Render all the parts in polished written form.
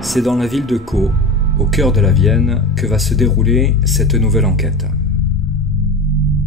C'est dans la ville de Caux, au cœur de la Vienne, que va se dérouler cette nouvelle enquête.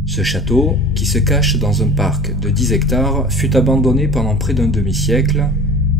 Ce château, qui se cache dans un parc de 10 hectares, fut abandonné pendant près d'un demi-siècle,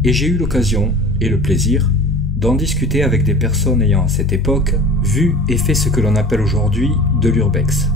et j'ai eu l'occasion et le plaisir d'en discuter avec des personnes ayant à cette époque vu et fait ce que l'on appelle aujourd'hui de l'urbex.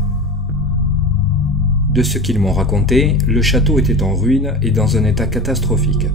De ce qu'ils m'ont raconté, le château était en ruine et dans un état catastrophique.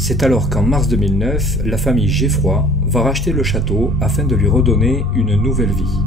C'est alors qu'en mars 2009, la famille Geffroy va racheter le château afin de lui redonner une nouvelle vie.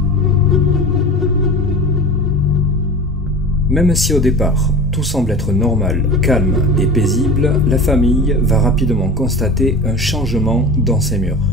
Même si au départ, tout semble être normal, calme et paisible, la famille va rapidement constater un changement dans ses murs.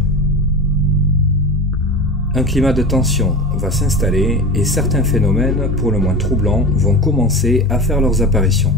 Un climat de tension va s'installer et certains phénomènes, pour le moins troublants, vont commencer à faire leurs apparitions.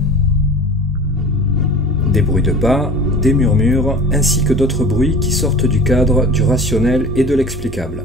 Des bruits de pas, des murmures, ainsi que d'autres bruits qui sortent du cadre du rationnel et de l'explicable.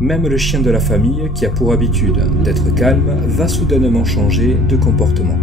Même le chien de la famille, qui a pour habitude d'être calme, va soudainement changer de comportement.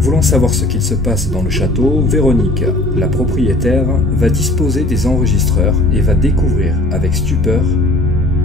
Voulant savoir ce qu'il se passe dans le château, Véronique, la propriétaire, va disposer des enregistreurs et va découvrir avec stupeur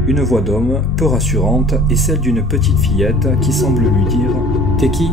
une voix d'homme peu rassurante et celle d'une petite fillette qui semble lui dire « T'es qui ?»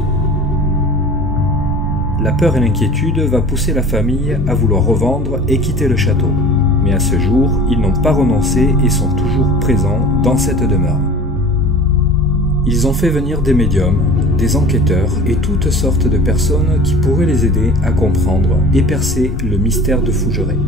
La peur et l'inquiétude va pousser la famille à vouloir revendre et quitter le château. Mais à ce jour, ils n'ont pas renoncé et sont toujours présents dans cette demeure. Ils ont fait venir des médiums, des enquêteurs et toutes sortes de personnes qui pourraient les aider à comprendre et percer le mystère de Fougeray.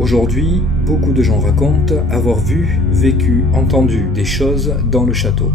Aujourd'hui, beaucoup de gens racontent avoir vu, vécu, entendu des choses dans le château.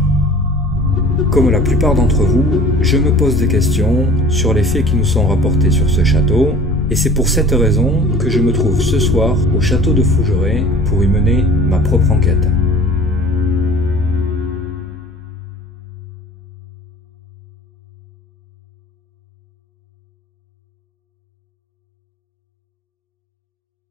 Comme la plupart d'entre vous, je me pose des questions sur les faits qui nous sont rapportés sur ce château, et c'est pour cette raison que je me trouve ce soir au château de Fougeray pour y mener ma propre enquête.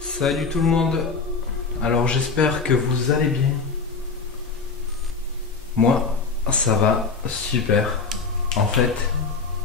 Salut tout le monde! Alors j'espère que vous allez bien. Moi, ça va super. En fait,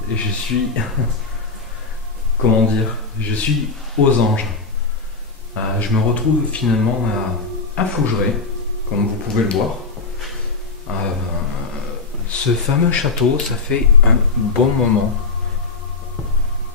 je suis... comment dire? Je suis aux anges. Je me retrouve finalement à Fougeray, comme vous pouvez le voir. Ce fameux château, ça fait un bon moment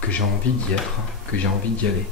que j'ai envie d'y être, que j'ai envie d'y aller.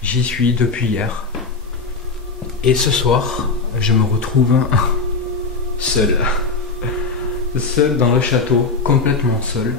J'y suis depuis hier. Et ce soir, je me retrouve seul. Seul dans le château, complètement seul.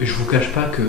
Je vous cache pas que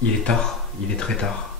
il est tard, il est très tard.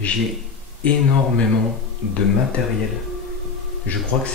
J'ai énormément de matériel. Je crois que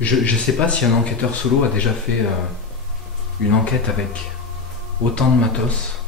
je sais pas si un enquêteur solo a déjà fait une enquête avec autant de matos.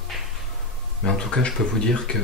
Mais en tout cas, je peux vous dire que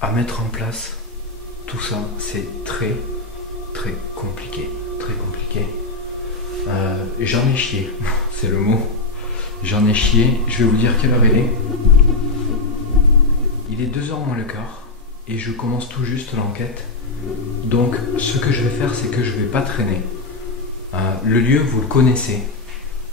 à mettre en place tout ça, c'est très compliqué. Très compliqué. J'en ai chié, c'est le mot. J'en ai chié. Je vais vous dire quelle heure il est. Il est 2h moins le quart et je commence tout juste l'enquête. Donc ce que je vais faire, c'est que je vais pas traîner. Le lieu, vous le connaissez.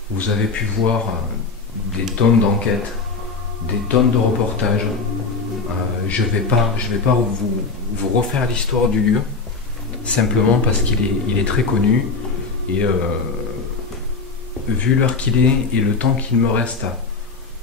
Vous avez pu voir des tonnes d'enquêtes, des tonnes de reportages. Je vais pas vous refaire l'histoire du lieu, simplement parce qu'il est très connu et vu l'heure qu'il est et le temps qu'il me reste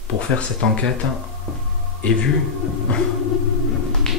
pour faire cette enquête et vu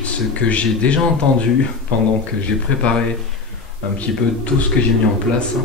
ce que j'ai déjà entendu pendant que j'ai préparé un petit peu tout ce que j'ai mis en place,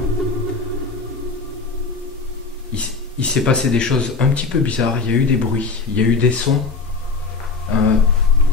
il s'est passé des choses un petit peu bizarres. Il y a eu des bruits, il y a eu des sons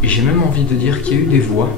Et j'ai même envie de dire qu'il y a eu des voix.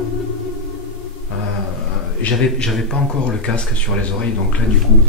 J'avais pas encore le casque sur les oreilles, donc là du coup,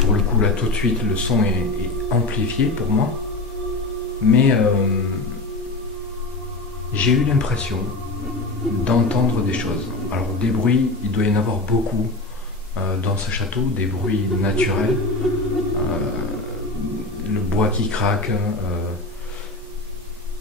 pour le coup là tout de suite le son est amplifié pour moi. Mais j'ai eu l'impression d'entendre des choses. Alors des bruits, il doit y en avoir beaucoup dans ce château, des bruits naturels, le bois qui craque.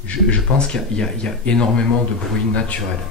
Je pense qu'il y a énormément de bruits naturels.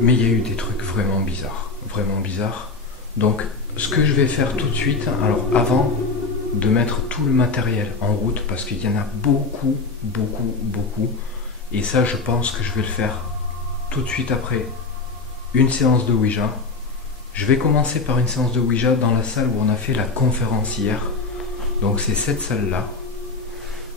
Mais il y a eu des trucs vraiment bizarres, vraiment bizarres. Donc ce que je vais faire tout de suite, alors avant de mettre tout le matériel en route, parce qu'il y en a beaucoup, beaucoup, beaucoup, et ça je pense que je vais le faire tout de suite après une séance de Ouija. Je vais commencer par une séance de Ouija dans la salle où on a fait la conférence hier. Donc c'est cette salle-là.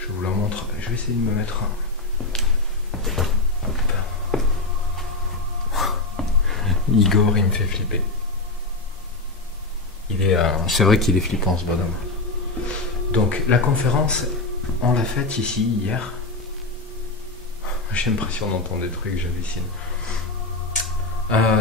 Je vous la montre, je vais essayer de me mettre un... Igor, il me fait flipper. C'est vrai qu'il est flippant ce bonhomme. Donc la conférence, on l'a faite ici hier. J'ai l'impression d'entendre des trucs, j'hallucine.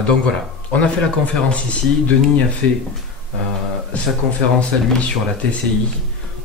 Donc voilà, on a fait la conférence ici. Denis a fait sa conférence à lui sur la TCI.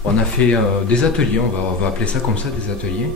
On a fait des ateliers, on va appeler ça comme ça, des ateliers.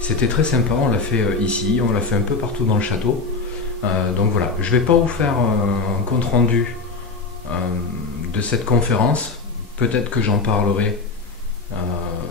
C'était très sympa, on l'a fait ici, on l'a fait un peu partout dans le château. Donc voilà, je ne vais pas vous faire un compte rendu de cette conférence. Peut-être que j'en parlerai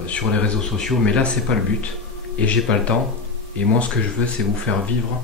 sur les réseaux sociaux, mais là c'est pas le but et j'ai pas le temps. Et moi ce que je veux c'est vous faire vivre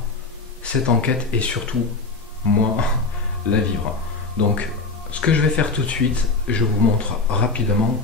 cette enquête et surtout moi la vivre. Donc ce que je vais faire tout de suite, je vous montre rapidement.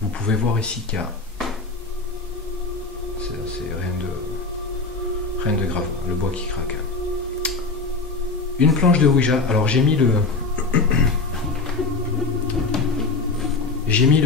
Vous pouvez voir ici qu'il y a... C'est rien de grave, le bois qui craque. Une planche de Ouija. Alors j'ai mis le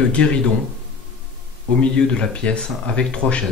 guéridon au milieu de la pièce avec 3 chaises.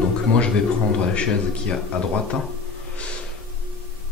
Donc moi je vais prendre la chaise qui est à droite.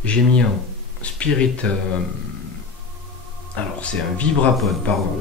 J'ai mis un spirit... alors c'est un vibrapod, pardon.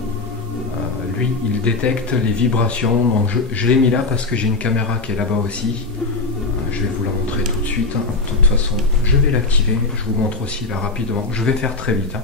Lui il détecte les vibrations, donc je l'ai mis là parce que j'ai une caméra qui est là-bas aussi. Je vais vous la montrer tout de suite. De toute façon je vais l'activer, je vous montre aussi là rapidement. Je vais faire très vite.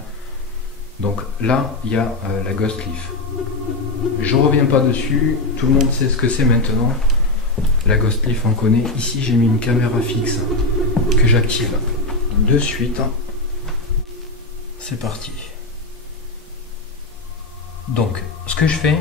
Donc là il y a la Ghost Leaf. Je reviens pas dessus, tout le monde sait ce que c'est maintenant. La Ghost Leaf on connaît. Ici j'ai mis une caméra fixe que j'active de suite. C'est parti. Donc ce que je fais,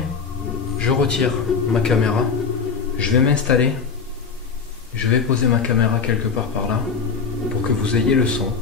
je retire ma caméra, je vais m'installer, je vais poser ma caméra quelque part par là pour que vous ayez le son.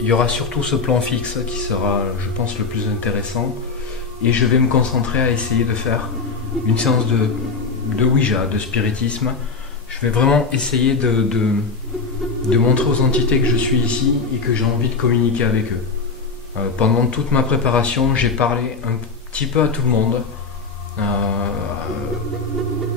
Il y aura surtout ce plan fixe qui sera, je pense, le plus intéressant. Et je vais me concentrer à essayer de faire une séance de Ouija, de spiritisme. Je vais vraiment essayer de montrer aux entités que je suis ici et que j'ai envie de communiquer avec eux. Pendant toute ma préparation, j'ai parlé un petit peu à tout le monde.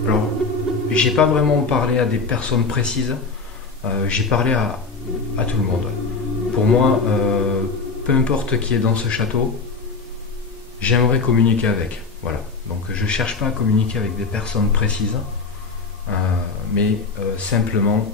Alors, j'ai pas vraiment parlé à des personnes précises. J'ai parlé à tout le monde. Pour moi, peu importe qui est dans ce château, j'aimerais communiquer avec. Voilà. Donc je ne cherche pas à communiquer avec des personnes précises, mais simplement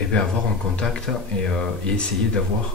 avoir un contact et essayer d'avoir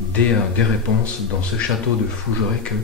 des réponses dans ce château de Fougeray que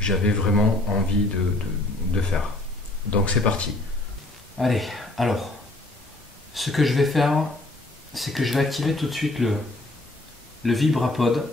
j'avais vraiment envie de faire. Donc c'est parti. Allez, alors, ce que je vais faire, c'est que je vais activer tout de suite le vibrapod.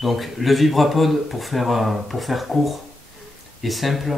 Donc le vibrapod, pour faire court et simple,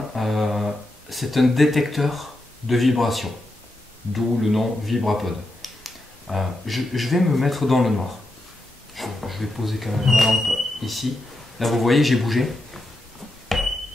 c'est un détecteur de vibration, d'où le nom vibrapod. Je vais me mettre dans le noir. Je vais poser quand même ma lampe ici. Là vous voyez, j'ai bougé.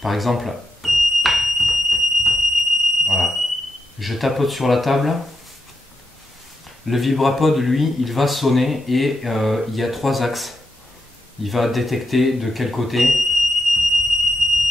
Par exemple, voilà, je tapote sur la table. Le vibrapod, lui, il va sonner et il y a 3 axes. Il va détecter de quel côté.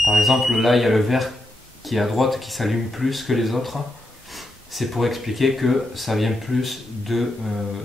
Par exemple, là, il y a le vert qui est à droite qui s'allume plus que les autres. C'est pour expliquer que ça vient plus de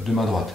ma droite.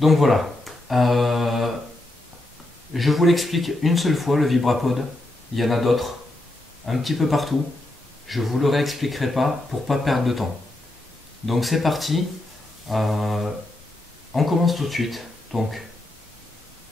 Donc voilà. Je vous l'explique une seule fois, le vibrapod. Il y en a d'autres, un petit peu partout. Je vous le réexpliquerai pas pour pas perdre de temps. Donc c'est parti. On commence tout de suite. Donc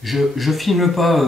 je filme pas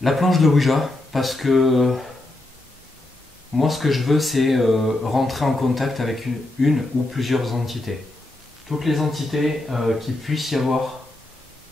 la planche de Ouija parce que moi ce que je veux c'est rentrer en contact avec une ou plusieurs entités. Toutes les entités qu'il puisse y avoir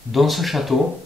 dans ce château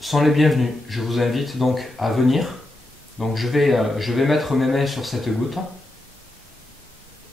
sont les bienvenues. Je vous invite donc à venir. Donc je vais mettre mes mains sur cette goutte.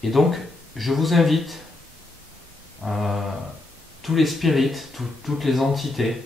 Et donc je vous invite tous les spirites, toutes les entités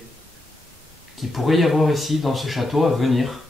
qui pourrait y avoir ici dans ce château à venir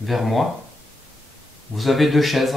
vers moi. Vous avez 2 chaises.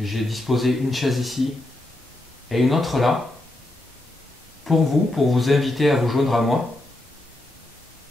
J'ai disposé une chaise ici et une autre là pour vous inviter à vous joindre à moi.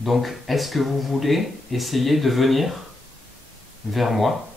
Donc est-ce que vous voulez essayer de venir vers moi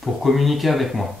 pour communiquer avec moi?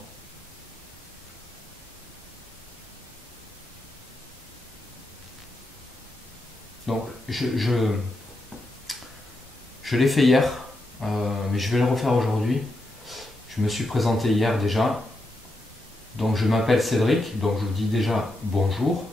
Donc je l'ai fait hier, mais je vais le refaire aujourd'hui. Je me suis présenté hier déjà. Donc je m'appelle Cédric, donc je vous dis déjà bonjour.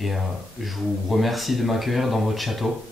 Et je vous remercie de m'accueillir dans votre château.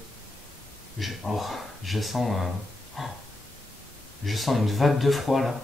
Je sens une vague de froid là.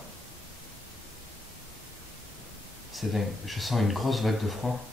C'est dingue, je sens une grosse vague de froid.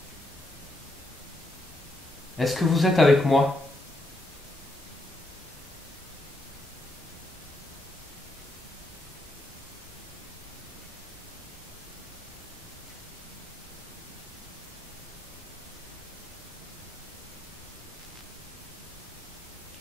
Est-ce que vous êtes avec moi?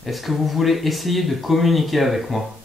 Est-ce que vous voulez essayer de communiquer avec moi?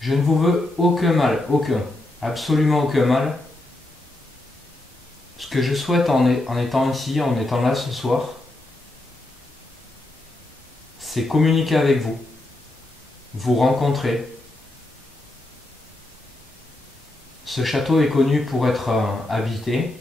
Je ne vous veux aucun mal, aucun, absolument aucun mal. Ce que je souhaite en étant ici, en étant là ce soir, c'est communiquer avec vous, vous rencontrer. Ce château est connu pour être habité,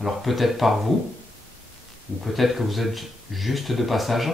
alors peut-être par vous, ou peut-être que vous êtes juste de passage.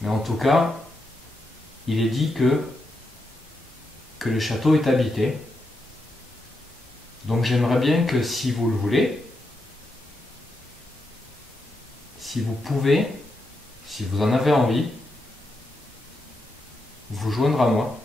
Mais en tout cas, il est dit que le château est habité. Donc j'aimerais bien que si vous le voulez, si vous pouvez, si vous en avez envie, vous joindre à moi.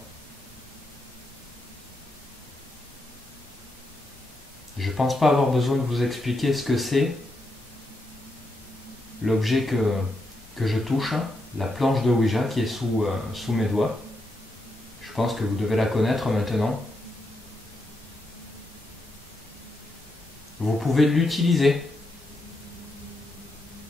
Je ne pense pas avoir besoin de vous expliquer ce que c'est l'objet que je touche, la planche de Ouija qui est sous mes doigts. Je pense que vous devez la connaître maintenant. Vous pouvez l'utiliser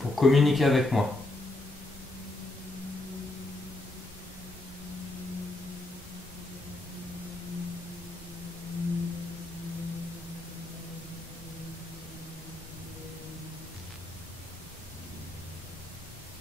pour communiquer avec moi.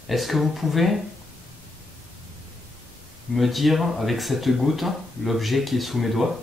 Est-ce que vous pouvez me dire avec cette goutte, l'objet qui est sous mes doigts,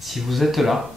si vous êtes là,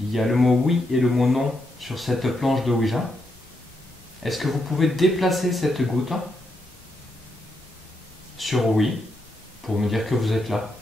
il y a le mot oui et le mot non sur cette planche de Ouija. Est-ce que vous pouvez déplacer cette goutte sur oui pour me dire que vous êtes là?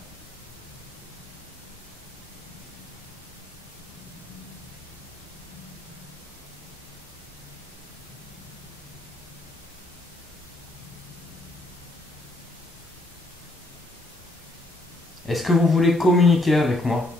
Est-ce que vous voulez communiquer avec moi?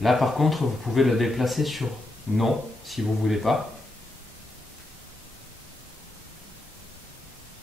Là par contre, vous pouvez la déplacer sur non si vous ne voulez pas.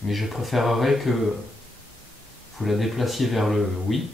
Mais je préférerais que vous la déplaciez vers le oui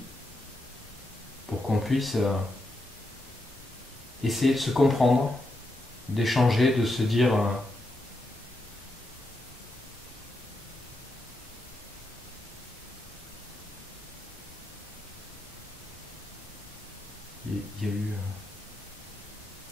pour qu'on puisse essayer de se comprendre, d'échanger, de se dire il y a eu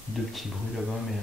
2 petits bruits là-bas, mais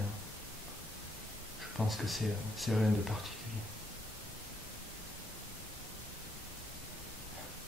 je pense que c'est rien de particulier.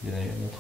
Il y en a un autre.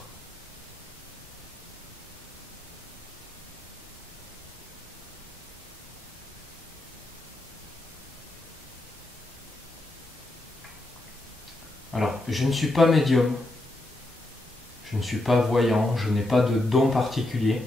Alors, je ne suis pas médium, je ne suis pas voyant, je n'ai pas de don particulier.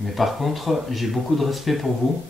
Mais par contre, j'ai beaucoup de respect pour vous.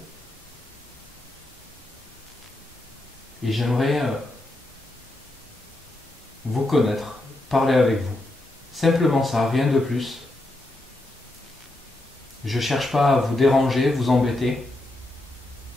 Et j'aimerais vous connaître, parler avec vous. Simplement ça, rien de plus. Je ne cherche pas à vous déranger, vous embêter.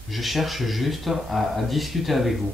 Je cherche juste à discuter avec vous.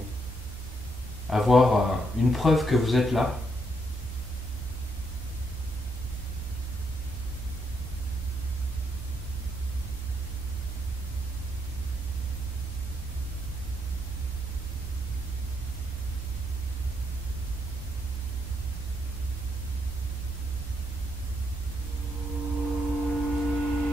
Avoir une preuve que vous êtes là.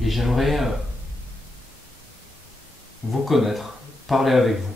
Et j'aimerais vous connaître, parler avec vous.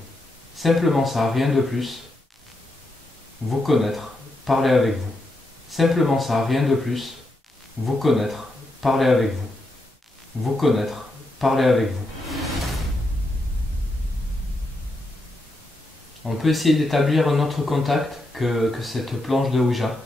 Simplement ça, rien de plus. Vous connaître, parler avec vous. Simplement ça, rien de plus. Vous connaître, parler avec vous. Vous connaître, parler avec vous. On peut essayer d'établir un autre contact que cette planche de Ouija.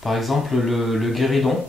Par exemple, le guéridon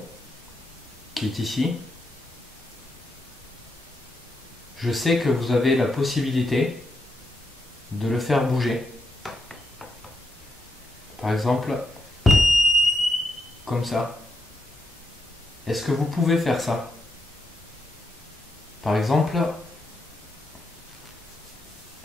qui est ici. Je sais que vous avez la possibilité de le faire bouger. Par exemple, comme ça. Est-ce que vous pouvez faire ça? Par exemple,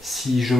si je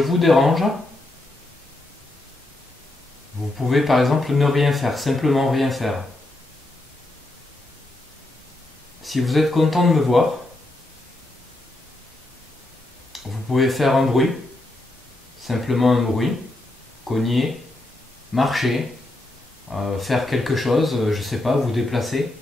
vous dérange, vous pouvez par exemple ne rien faire, simplement rien faire. Si vous êtes content de me voir, vous pouvez faire un bruit, simplement un bruit, cogner, marcher, faire quelque chose, je sais pas, vous déplacer,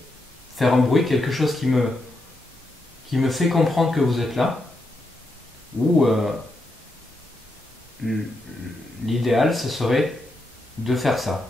faire un bruit, quelque chose qui me fait comprendre que vous êtes là, ou l'idéal ce serait de faire ça.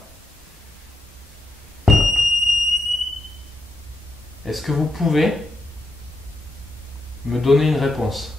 Est-ce que vous pouvez me donner une réponse?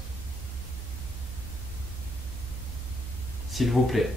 S'il vous plaît.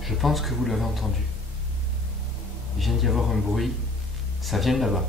Je pense que vous l'avez entendu. Il vient d'y avoir un bruit. Ça vient de là-bas.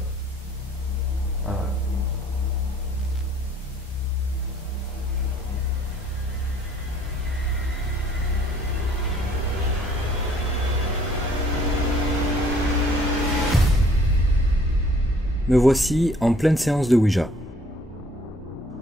Me voici en pleine séance de Ouija.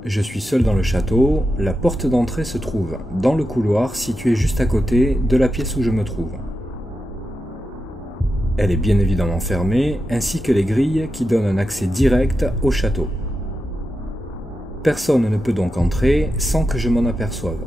Je suis seul dans le château, la porte d'entrée se trouve dans le couloir situé juste à côté de la pièce où je me trouve. Elle est bien évidemment fermée, ainsi que les grilles qui donnent un accès direct au château. Personne ne peut donc entrer sans que je m'en aperçoive.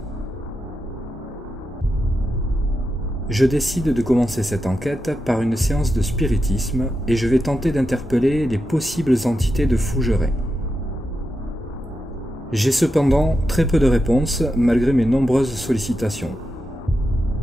Je décide de commencer cette enquête par une séance de spiritisme et je vais tenter d'interpeller les possibles entités de Fougeray. J'ai cependant très peu de réponses malgré mes nombreuses sollicitations.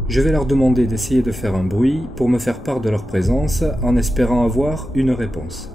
Je vais leur demander d'essayer de faire un bruit pour me faire part de leur présence en espérant avoir une réponse.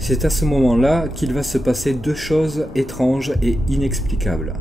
C'est à ce moment-là qu'il va se passer deux choses étranges et inexplicables.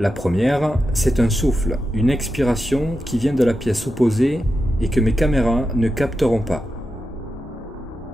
La première, c'est un souffle, une expiration qui vient de la pièce opposée et que mes caméras ne capteront pas.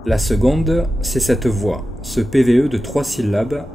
La seconde, c'est cette voix, ce PVE de 3 syllabes,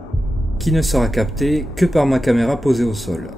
qui ne sera capté que par ma caméra posée au sol.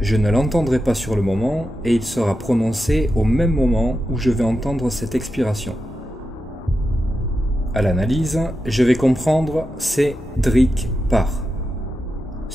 Je ne l'entendrai pas sur le moment et il sera prononcé au même moment où je vais entendre cette expiration. À l'analyse, je vais comprendre c'est Drick par.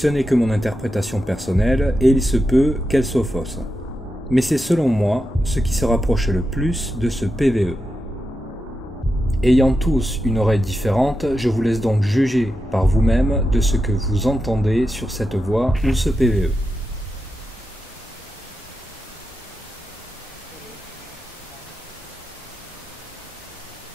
Ce n'est que mon interprétation personnelle et il se peut qu'elle soit fausse. Mais c'est selon moi ce qui se rapproche le plus de ce PVE. Ayant tous une oreille différente, je vous laisse donc juger par vous-même de ce que vous entendez sur cette voix ou ce PVE.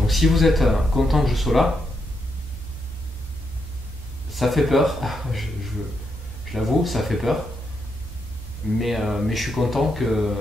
Donc si vous êtes content que je sois là, ça fait peur, je l'avoue, ça fait peur, mais je suis content que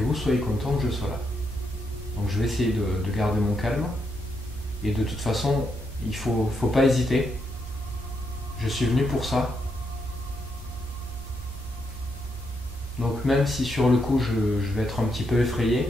vous soyez content que je sois là. Donc je vais essayer de garder mon calme, et de toute façon, il faut pas hésiter, je suis venu pour ça. Donc même si sur le coup je vais être un petit peu effrayé,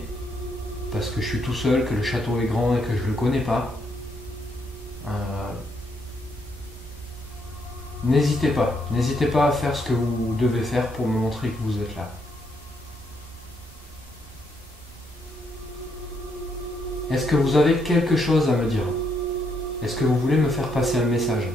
parce que je suis tout seul, que le château est grand et que je le connais pas, n'hésitez pas à faire ce que vous devez faire pour me montrer que vous êtes là. Est-ce que vous avez quelque chose à me dire? Est-ce que vous voulez me faire passer un message?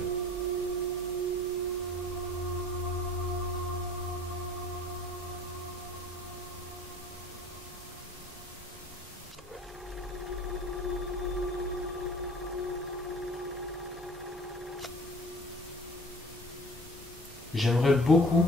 J'aimerais beaucoup,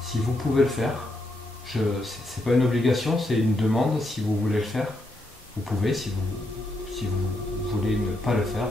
si vous pouvez le faire, c'est pas une obligation, c'est une demande, si vous voulez le faire, vous pouvez, si vous voulez ne pas le faire,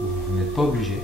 vous n'êtes pas obligé.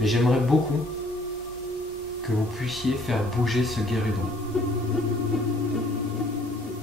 Mais j'aimerais beaucoup que vous puissiez faire bouger ce guéridon.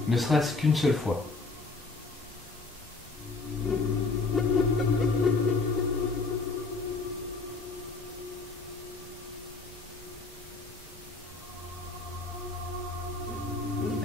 Ne serait-ce qu'une seule fois.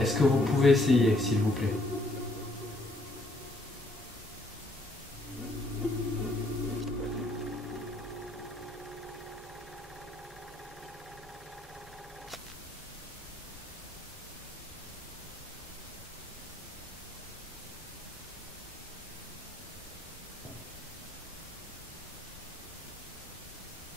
Est-ce que vous pouvez essayer, s'il vous plaît?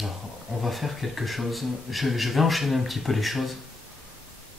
Alors, on va faire quelque chose. Je vais enchaîner un petit peu les choses,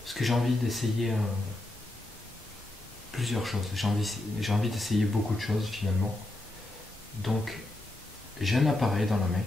parce que j'ai envie d'essayer plusieurs choses. J'ai envie d'essayer beaucoup de choses finalement. Donc, j'ai un appareil dans la main.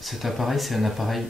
Cet appareil, c'est un appareil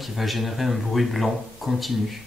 qui va générer un bruit blanc continu.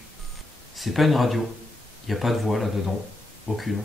C'est pas une radio, il n'y a pas de voix là-dedans, aucune.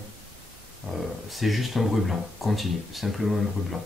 C'est juste un bruit blanc, continu, simplement un bruit blanc.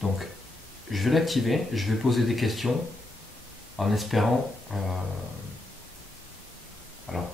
Donc, je vais l'activer, je vais poser des questions en espérant... alors,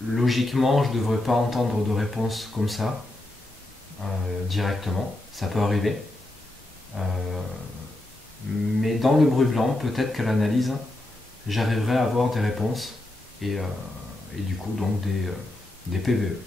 logiquement, je ne devrais pas entendre de réponse comme ça, directement, ça peut arriver. Mais dans le bruit blanc, peut-être qu'à l'analyse, j'arriverai à avoir des réponses et du coup donc des PVE.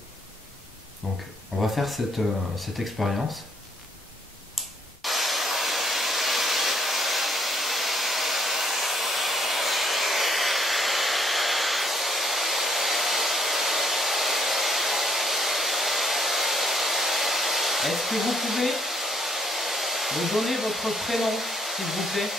Donc on va faire cette expérience. Est-ce que vous pouvez me donner votre prénom, s'il vous plaît?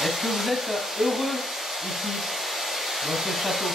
Est-ce que vous êtes heureux ici, dans ce château?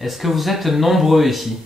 Est-ce que vous êtes nombreux ici?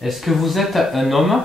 Est-ce que vous êtes un homme?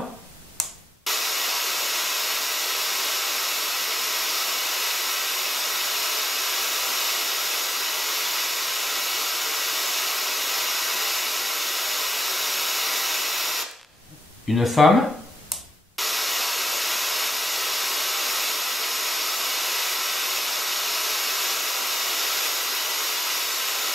Une femme?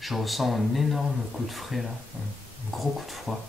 Je ressens un énorme coup de frais là, un gros coup de froid.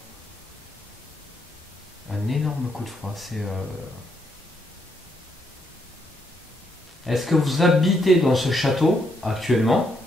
Un énorme coup de froid, c'est... Est-ce que vous habitez dans ce château actuellement?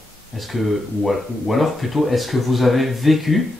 Ou alors plutôt, est-ce que vous avez vécu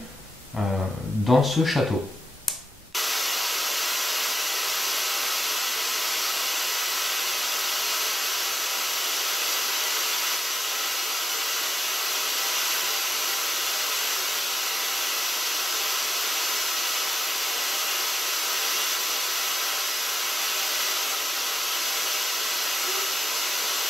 dans ce château?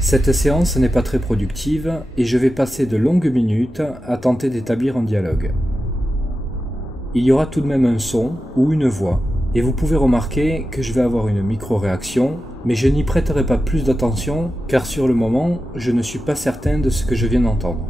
Cette séance n'est pas très productive et je vais passer de longues minutes à tenter d'établir un dialogue. Il y aura tout de même un son ou une voix et vous pouvez remarquer que je vais avoir une micro-réaction, mais je n'y prêterai pas plus d'attention car sur le moment, je ne suis pas certain de ce que je viens d'entendre.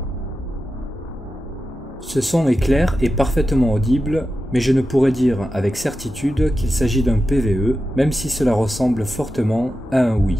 Ce son est clair et parfaitement audible, mais je ne pourrais dire avec certitude qu'il s'agit d'un PVE, même si cela ressemble fortement à un oui.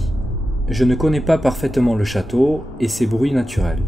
Je ne connais pas parfaitement le château et ses bruits naturels.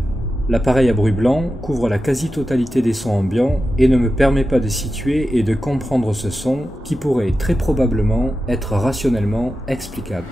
L'appareil à bruit blanc couvre la quasi-totalité des sons ambiants et ne me permet pas de situer et de comprendre ce son qui pourrait très probablement être rationnellement explicable.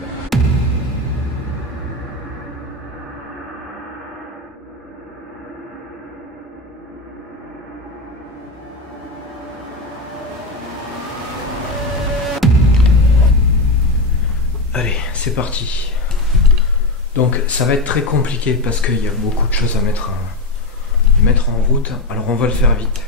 Allez, c'est parti. Donc ça va être très compliqué parce qu'il y a beaucoup de choses à mettre en route. Alors on va le faire vite.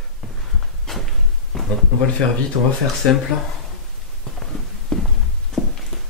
On va le faire vite, on va faire simple.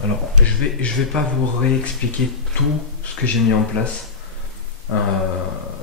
Alors je vais pas vous réexpliquer tout ce que j'ai mis en place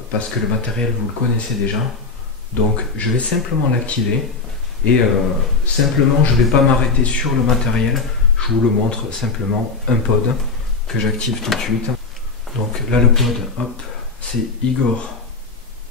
parce que le matériel vous le connaissez déjà. Donc je vais simplement l'activer et simplement je vais pas m'arrêter sur le matériel. Je vous le montre simplement, un pod que j'active tout de suite. Donc là le pod, hop, c'est Igor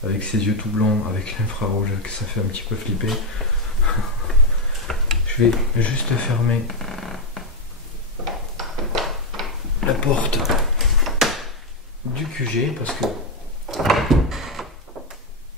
avec ses yeux tout blancs, avec l'infrarouge que ça fait un petit peu flipper. Je vais juste fermer la porte du QG parce que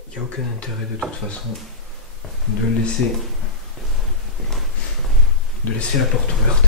il n'y a aucun intérêt de toute façon de laisser la porte ouverte.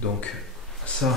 Donc ça,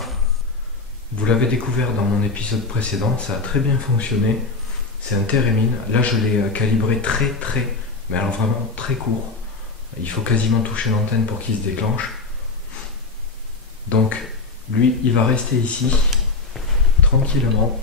vous l'avez découvert dans mon épisode précédent, ça a très bien fonctionné. C'est un térémine. Là je l'ai calibré mais alors vraiment très court. Il faut quasiment toucher l'antenne pour qu'il se déclenche. Donc lui il va rester ici tranquillement.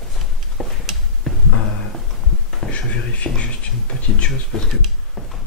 Je vérifie juste une petite chose parce que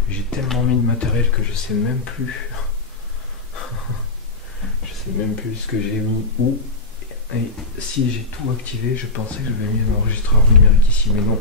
j'ai tellement mis de matériel que je sais même plus. Je sais même plus ce que j'ai mis où. Et si j'ai tout activé, je pensais que j'avais mis un enregistreur numérique ici, mais non.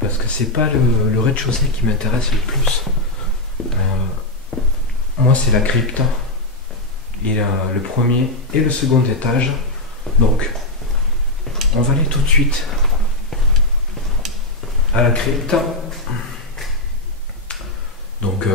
Parce que c'est pas le rez-de-chaussée qui m'intéresse le plus. Moi, c'est la crypte. Et le premier et le second étage. Donc, on va aller tout de suite à la crypte. Donc,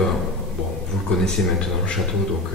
bon, vous le connaissez maintenant, le château, donc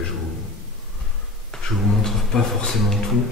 je vous montre pas forcément tout.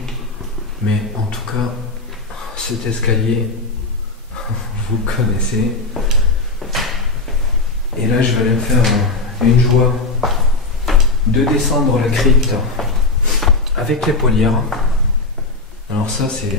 Mais en tout cas, cet escalier, vous le connaissez. Et là, je vais aller me faire une joie de descendre la crypte avec les polières. Alors ça, c'est...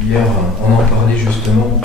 Hier, on en parlait justement.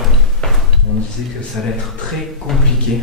On disait que ça allait être très compliqué.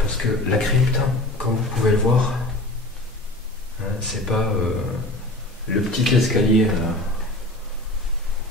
Parce que la crypte, comme vous pouvez le voir, c'est pas le petit escalier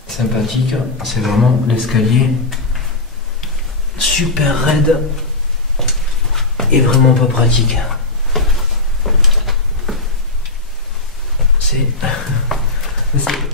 sympathique. C'est vraiment l'escalier super raide et vraiment pas pratique.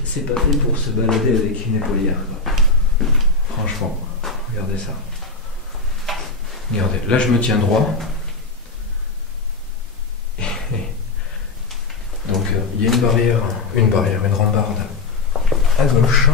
C'est pas fait pour se balader avec une épaulière, quoi. Franchement, regardez ça. Regardez, là je me tiens droit. Donc il y a une rambarde à gauche.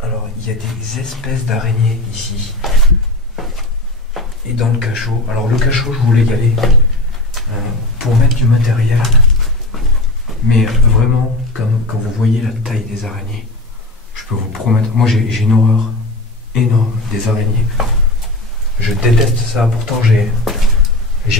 Alors il y a des espèces d'araignées ici. Et dans le cachot. Alors le cachot, je voulais y aller pour mettre du matériel. Mais vraiment, quand vous voyez la taille des araignées, je peux vous promettre, moi j'ai une horreur énorme des araignées. Je déteste ça, pourtant j'ai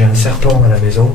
un serpent à la maison.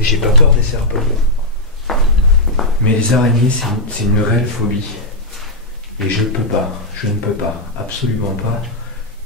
Et j'ai pas peur des serpents. Mais les araignées, c'est une réelle phobie. Et je ne peux pas, absolument pas.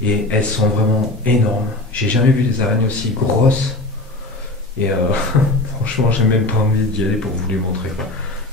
Et elles sont vraiment énormes. J'ai jamais vu des araignées aussi grosses. Et franchement, j'ai même pas envie d'y aller pour vous les montrer.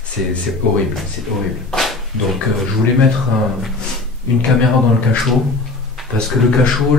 C'est horrible, c'est horrible. Donc je voulais mettre une caméra dans le cachot. Parce que le cachot,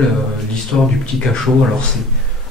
l'histoire du petit cachot, alors c'est...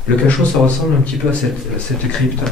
Le cachot, ça ressemble un petit peu à cette crypte.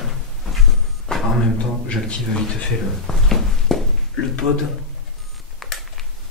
En même temps, j'active vite fait le pod.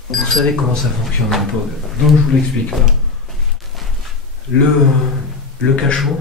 Vous savez comment ça fonctionne le pod, donc je vous l'explique pas. Le cachot,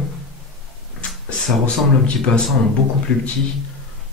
ça ressemble un petit peu à ça, en beaucoup plus petit.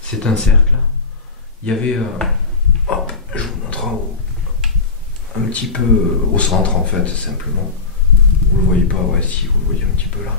C'est un cercle. Il y avait, hop, je vous montre en haut, un petit peu au centre en fait, simplement. Vous le voyez pas, ouais, si vous le voyez un petit peu là.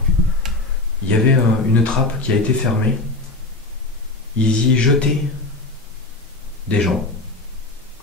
Il y avait une trappe qui a été fermée. Ils y jetaient des gens.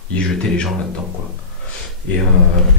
Ils jetaient les gens là-dedans, quoi. Et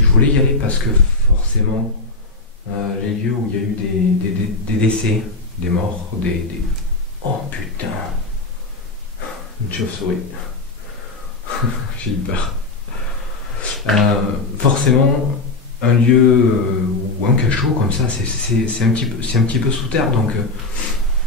je voulais y aller parce que forcément, les lieux où il y a eu des décès, des morts, des... Oh putain! Une chauve-souris. J'ai eu peur. Forcément, un lieu ou un cachot comme ça, c'est un petit peu sous terre, donc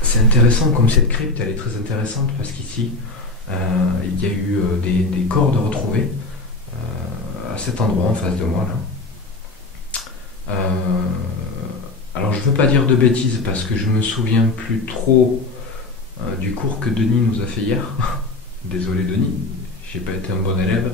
c'est intéressant. Comme cette crypte, elle est très intéressante parce qu'ici il y a eu des corps de retrouvés à cet endroit en face de moi là. Alors je veux pas dire de bêtises parce que je me souviens plus trop du cours que Denis nous a fait hier. Désolé Denis, j'ai pas été un bon élève,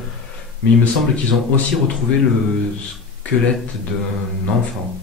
mais il me semble qu'ils ont aussi retrouvé le squelette d'un enfant,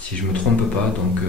si je me trompe pas. Donc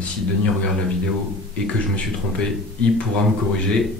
si Denis regarde la vidéo et que je me suis trompé, il pourra me corriger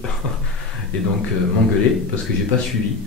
et donc m'engueuler parce que j'ai pas suivi,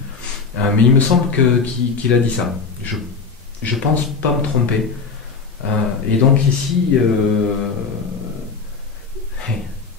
mais il me semble qu'il a dit ça. Je pense pas me tromper. Et donc ici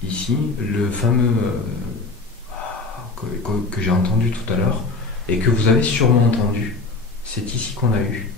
ici le fameux que j'ai entendu tout à l'heure et que vous avez sûrement entendu, c'est ici qu'on l'a eu.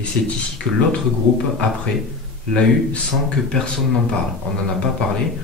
Et c'est ici que l'autre groupe, après, l'a eu sans que personne n'en parle. On n'en a pas parlé.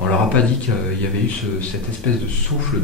On leur a pas dit qu'il y avait eu cette espèce de souffle,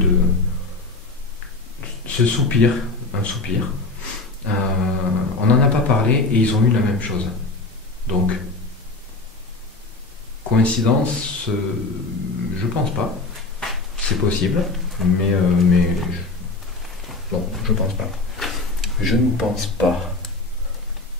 ce soupir, un soupir. On n'en a pas parlé et ils ont eu la même chose. Donc, coïncidence, je pense pas. C'est possible, mais non, je pense pas. Je ne pense pas.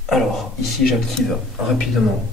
Alors, ici j'active rapidement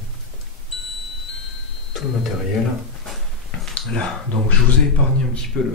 tout le matériel. Là, donc je vous ai épargné un petit peu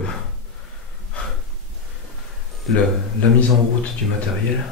la mise en route du matériel.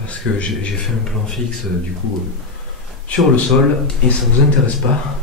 Parce que j'ai fait un plan fixe du coup sur le sol et ça vous intéresse pas.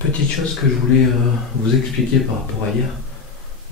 Petite chose que je voulais vous expliquer par rapport à hier.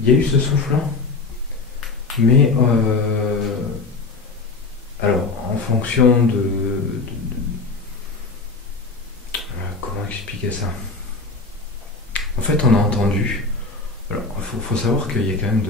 Il y a eu ce souffle, mais alors en fonction comment expliquer ça? En fait, on a entendu. Alors, faut savoir qu'il y a quand même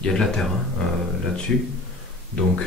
il y a de la terre là-dessus. Donc,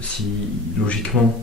si logiquement,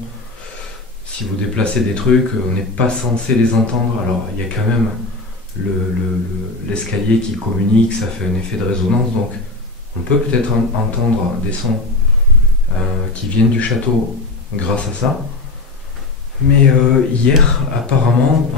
si vous déplacez des trucs, on n'est pas censé les entendre. Alors, il y a quand même l'escalier qui communique, ça fait un effet de résonance. Donc, on peut peut-être entendre des sons qui viennent du château grâce à ça. Mais hier, apparemment,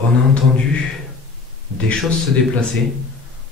on a entendu des choses se déplacer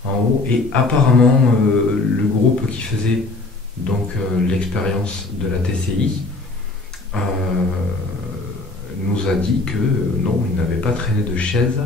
en haut et apparemment le groupe qui faisait donc l'expérience de la TCI nous a dit que non, il n'avait pas traîné de chaise.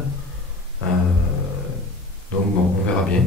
Donc bon, on verra bien.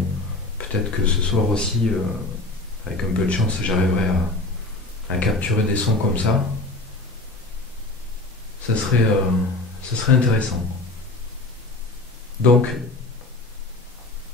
Peut-être que ce soir aussi, avec un peu de chance, j'arriverai à capturer des sons comme ça. Ce serait intéressant. Donc,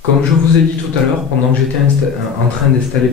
comme je vous ai dit tout à l'heure, pendant que j'étais en train d'installer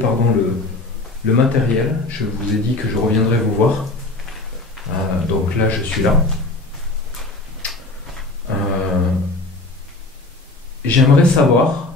le matériel, je vous ai dit que je reviendrai vous voir. Donc là, je suis là. J'aimerais savoir,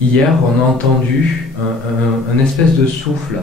hier, on a entendu un espèce de souffle,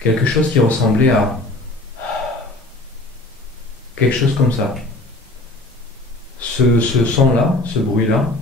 quelque chose qui ressemblait à quelque chose comme ça. Ce son-là, ce bruit-là,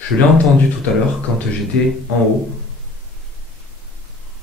je l'ai entendu tout à l'heure quand j'étais en haut.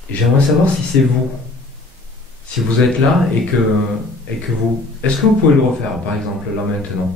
Et j'aimerais savoir si c'est vous. Si vous êtes là et que vous... Est-ce que vous pouvez le refaire, par exemple, là maintenant ?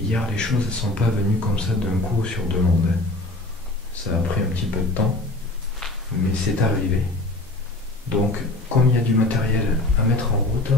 Hier, les choses ne sont pas venues comme ça d'un coup sur demande. Ça a pris un petit peu de temps, mais c'est arrivé. Donc, comme il y a du matériel à mettre en route,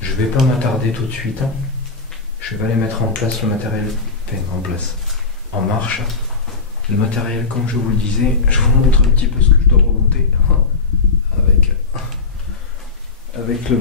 je ne vais pas m'attarder tout de suite. Je vais aller mettre en place le matériel, en marche. Le matériel, comme je vous le disais, je vous montre un petit peu ce que je dois remonter avec le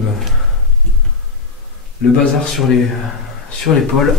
bazar sur l'épaule.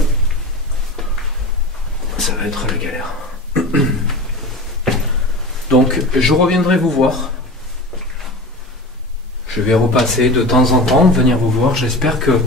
Ça va être la galère. Donc je reviendrai vous voir. Je vais repasser de temps en temps, venir vous voir. J'espère que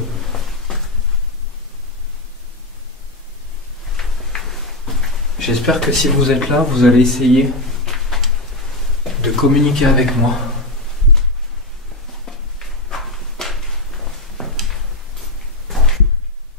si vous êtes là, vous allez essayer de communiquer avec moi.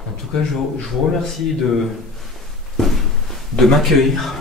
En tout cas, je vous remercie de m'accueillir.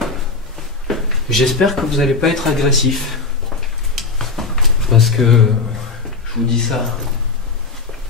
J'espère que vous n'allez pas être agressif. Parce que je vous dis ça,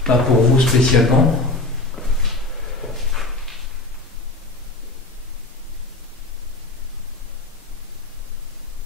pas pour vous spécialement.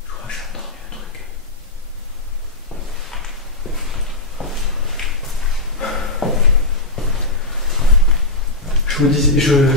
Je crois que j'ai entendu un truc.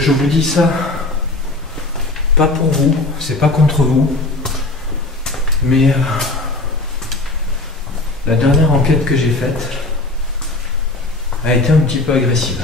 Je vous dis ça, pas pour vous, c'est pas contre vous, mais la dernière enquête que j'ai faite a été un petit peu agressive.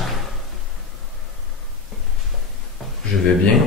Je vais bien,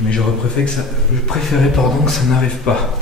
mais j'aurais préféré que ça n'arrive pas.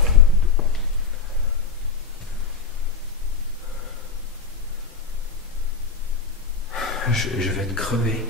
Je vais être crevé.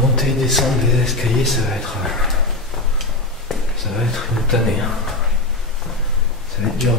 Monter et descendre des escaliers, ça va être une tannée. Ça va être dur.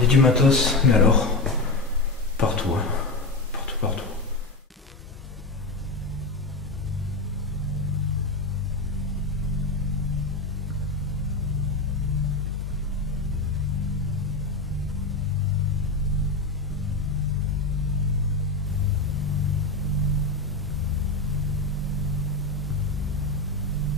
Il y a du matos, mais alors, partout, hein. Partout.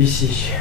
Ici.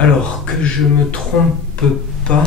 Alors, que je me trompe pas,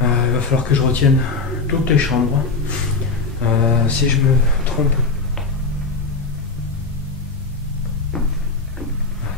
il va falloir que je retienne toutes les chambres. Si je me trompe...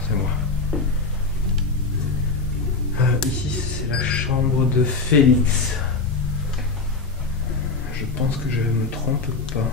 c'est moi. Ici, c'est la chambre de Félix. Je pense que je me trompe pas.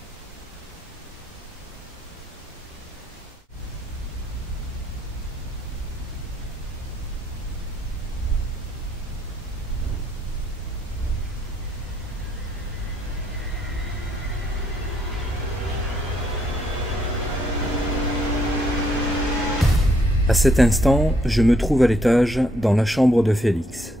À cet instant, je me trouve à l'étage, dans la chambre de Félix.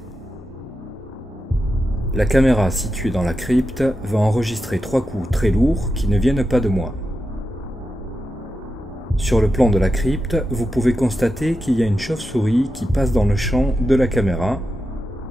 La caméra située dans la crypte va enregistrer 3 coups très lourds qui ne viennent pas de moi. Sur le plan de la crypte, vous pouvez constater qu'il y a une chauve-souris qui passe dans le champ de la caméra,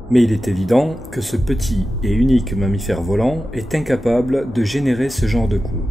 mais il est évident que ce petit et unique mammifère volant est incapable de générer ce genre de coups.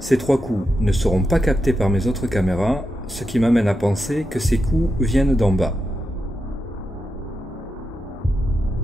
Ces 3 coups ne seront pas captés par mes autres caméras, ce qui m'amène à penser que ces coups viennent d'en bas.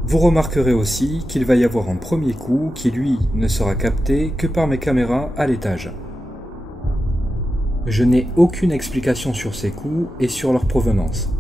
Vous remarquerez aussi qu'il va y avoir un premier coup qui lui ne sera capté que par mes caméras à l'étage. Je n'ai aucune explication sur ces coups et sur leur provenance.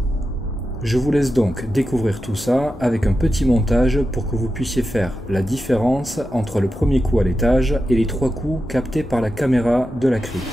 Je vous laisse donc découvrir tout ça avec un petit montage pour que vous puissiez faire la différence entre le premier coup à l'étage et les 3 coups captés par la caméra de la crypte.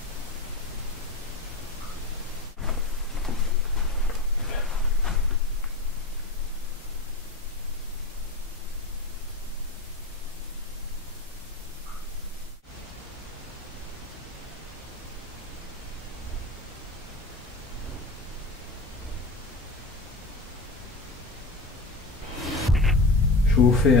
Je vous fais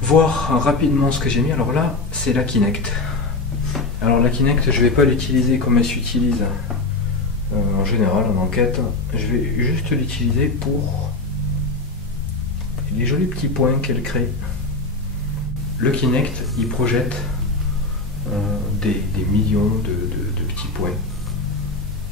voir rapidement ce que j'ai mis. Alors là, c'est la Kinect. Alors la Kinect, je ne vais pas l'utiliser comme elle s'utilise en général en enquête. Je vais juste l'utiliser pour les jolis petits points qu'elle crée. Le Kinect, il projette des millions de petits points.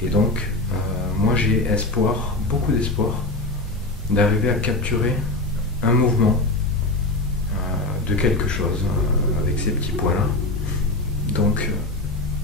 Et donc, moi j'ai espoir, beaucoup d'espoir, d'arriver à capturer un mouvement de quelque chose avec ces petits points là. Donc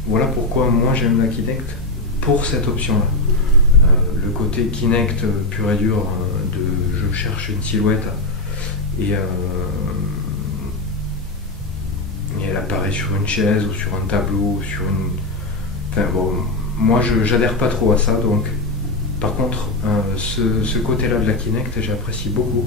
voilà pourquoi moi j'aime la Kinect pour cette option là. Le côté Kinect pur et dur de je cherche une silhouette et elle apparaît sur une chaise ou sur un tableau ou sur une... Enfin bon, moi j'adhère pas trop à ça, donc par contre ce côté là de la Kinect j'apprécie beaucoup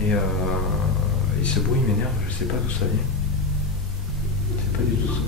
et ce bruit m'énerve, je sais pas d'où ça vient, je sais pas du tout ce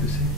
que c'est.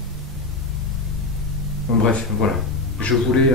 Bon bref, voilà, je voulais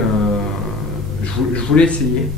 essayer,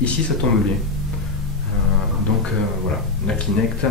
ici ça tombe bien, donc voilà, la Kinect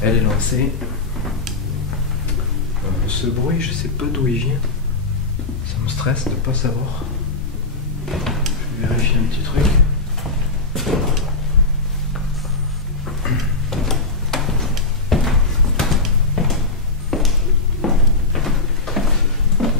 elle est lancée. Ce bruit, je sais pas d'où il vient. Ça me stresse de pas savoir. Je vais vérifier un petit truc.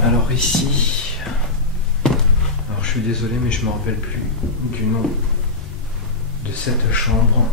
Alors ici, alors je suis désolé mais je me rappelle plus du nom de cette chambre.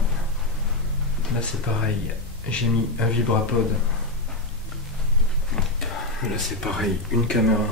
Là c'est pareil, j'ai mis un vibrapod. Là c'est pareil, une caméra,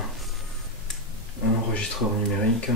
un enregistreur numérique.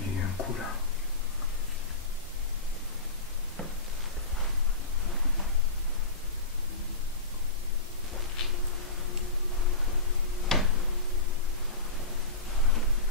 Il y a eu un coup là.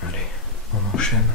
Allez, on enchaîne.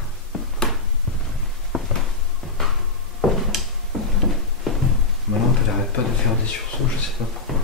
Ma lampe elle arrête pas de faire des sursauts, je sais pas pourquoi.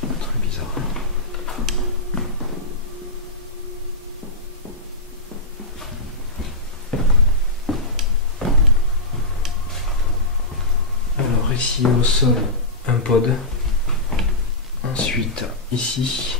Très bizarre. Alors ici au sol un pod. Ensuite ici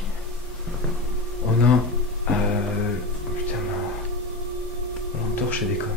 on a putain mon torche et déconne.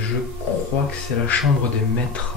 Je crois que c'est la chambre des maîtres.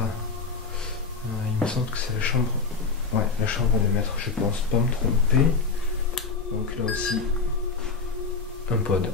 Il me semble que c'est la chambre. Ouais, la chambre des maîtres, je pense pas me tromper. Donc là aussi un pod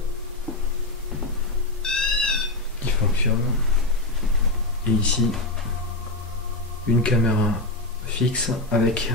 qui fonctionne. Et ici une caméra fixe avec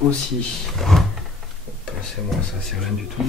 aussi. C'est moi, ça c'est rien du tout.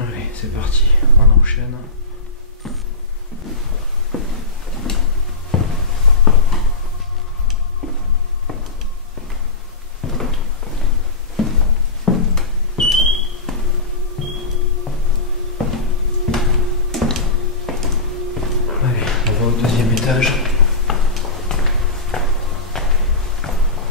Allez, c'est parti, on enchaîne. Allez, on va au deuxième étage.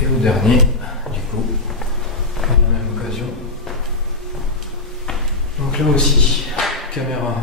Et au dernier, du coup, à la même occasion. Donc là aussi, caméra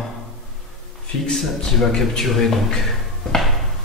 fixe qui va capturer, donc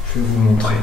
je vais vous montrer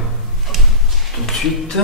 tout de suite.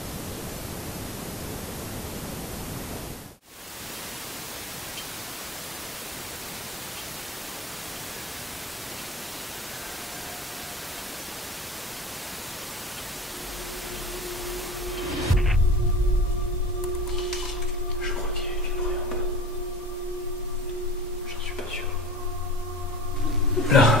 Là,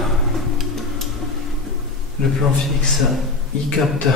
le plan fixe, il capture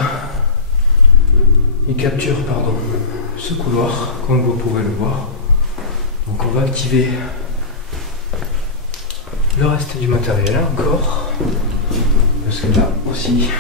ce couloir, comme vous pouvez le voir. Donc on va activer le reste du matériel encore, parce que là aussi,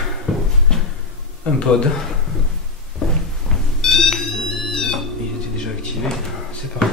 un pod. Il était déjà activé, c'est parfait.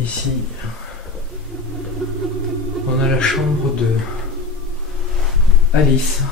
Ici, on a la chambre de Alice.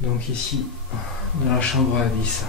Donc ici, on a la chambre à Alice.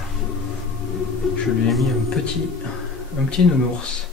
Je lui ai mis un petit nounours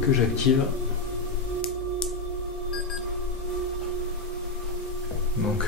que j'active. Donc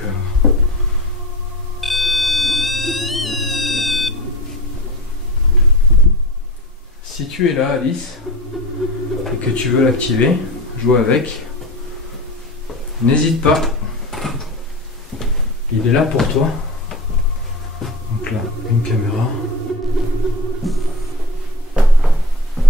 si tu es là, Alice, et que tu veux l'activer, jouer avec, n'hésite pas. Il est là pour toi. Donc là, une caméra.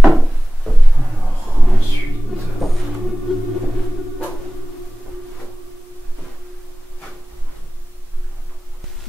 Alors, ensuite...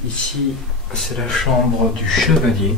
Ici, c'est la chambre du chevalier.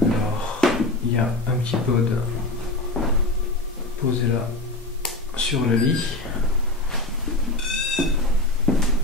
Alors, il y a un petit pod posé là sur le lit.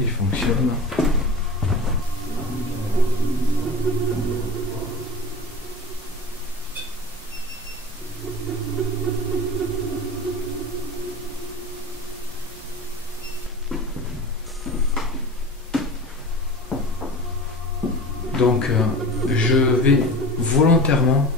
Il fonctionne. Donc je vais volontairement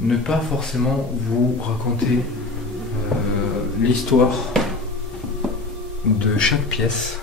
ne pas forcément vous raconter l'histoire de chaque pièce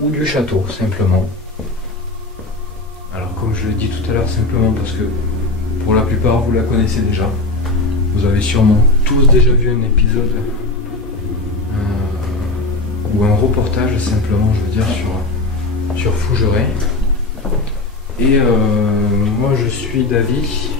ou du château simplement. Alors comme je l'ai dit tout à l'heure, simplement parce que pour la plupart vous la connaissez déjà. Vous avez sûrement tous déjà vu un épisode ou un reportage simplement, je veux dire, sur Fougeray. Et moi je suis d'avis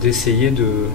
d'essayer de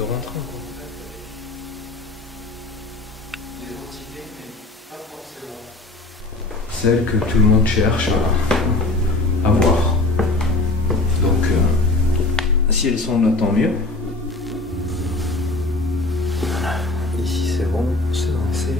rentrer en contact avec des entités, mais pas forcément celles que tout le monde cherche à voir. Donc si elles sont là, tant mieux. Voilà. Ici c'est bon, c'est lancé.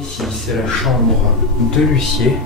Ici, c'est la chambre de l'huissier.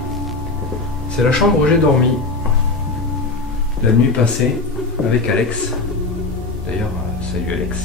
C'est la chambre où j'ai dormi la nuit passée avec Alex. D'ailleurs, salut Alex.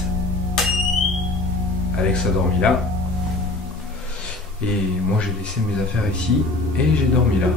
Alex a dormi là. Et moi, j'ai laissé mes affaires ici. Et j'ai dormi là.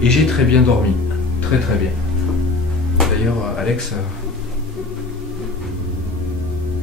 Et j'ai très bien dormi. Très très bien. D'ailleurs, Alex,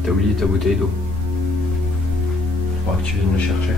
t'as oublié ta bouteille d'eau. Il faudra que tu viennes la chercher.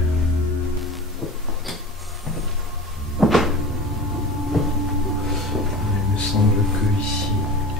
Que ici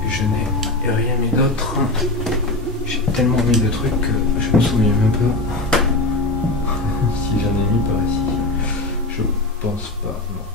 je n'ai rien mis d'autre. J'ai tellement mis de trucs que je me souviens même pas si j'en ai mis par ici. Je pense pas, non.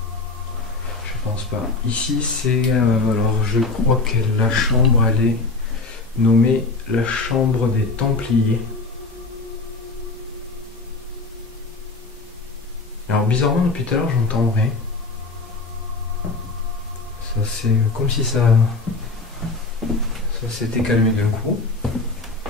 Je pense pas. Ici c'est alors je crois que la chambre elle est nommée la chambre des Templiers. Alors bizarrement depuis tout à l'heure j'entends rien. Ça c'est comme si ça s'était calmé d'un coup.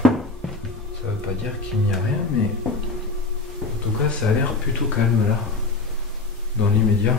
Ça veut pas dire qu'il n'y a rien, mais en tout cas ça a l'air plutôt calme là, dans l'immédiat.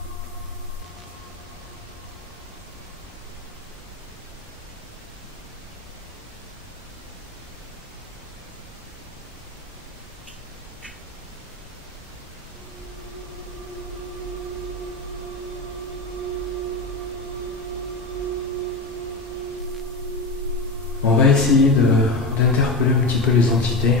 On va essayer d'interpeller un petit peu les entités.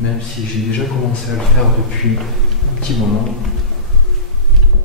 Même si j'ai déjà commencé à le faire depuis un petit moment.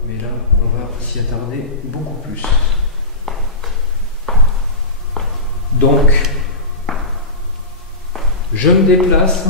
Mais là, on va s'y attarder beaucoup plus. Donc, je me déplace.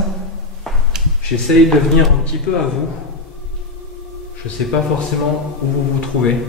J'essaye de venir un petit peu à vous. Je ne sais pas forcément où vous vous trouvez.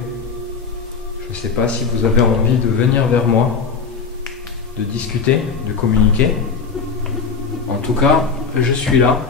Je ne sais pas si vous avez envie de venir vers moi, de discuter, de communiquer. En tout cas, je suis là.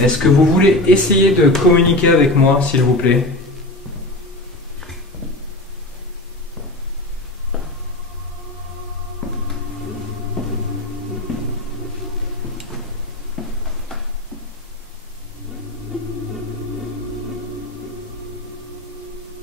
Est-ce que vous voulez essayer de communiquer avec moi, s'il vous plaît ?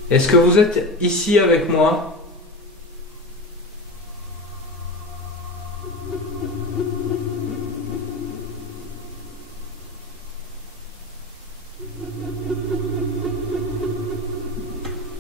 Est-ce que vous êtes ici avec moi ?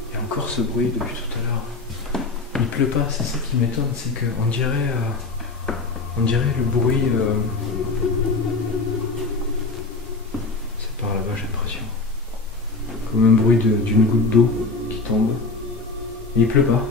Il y a encore ce bruit depuis tout à l'heure. pleut pas, c'est ça qui m'étonne, c'est que on dirait le bruit. C'est par là-bas, j'ai l'impression. Comme un bruit d'une goutte d'eau qui tombe. Et il pleut pas.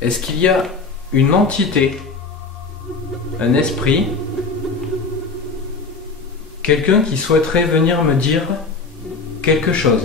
Est-ce qu'il y a une entité, un esprit, quelqu'un qui souhaiterait venir me dire quelque chose,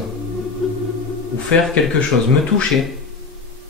ou faire quelque chose, me toucher,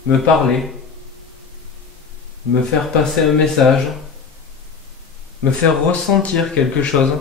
me parler, me faire passer un message, me faire ressentir quelque chose?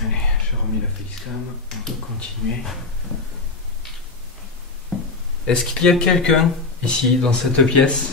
Allez, j'ai remis la facecam, on va continuer. Est-ce qu'il y a quelqu'un ici, dans cette pièce?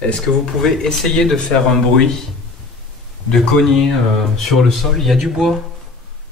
Est-ce que vous pouvez essayer de faire un bruit, de cogner sur le sol? Il y a du bois.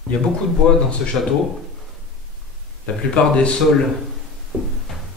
Il y a beaucoup de bois dans ce château. La plupart des sols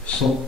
sont...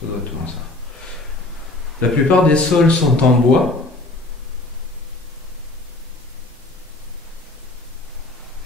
Ça doit être ça. La plupart des sols sont en bois.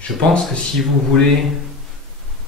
Je pense que si vous voulez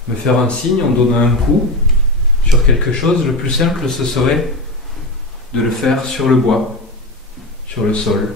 me faire un signe en donnant un coup sur quelque chose, le plus simple ce serait de le faire sur le bois, sur le sol.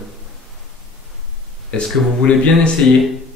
Est-ce que vous voulez bien essayer,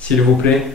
s'il vous plaît?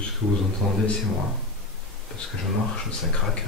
Ce que vous entendez, c'est moi. Parce que je marche, ça craque.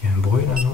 Il y a un bruit là, non?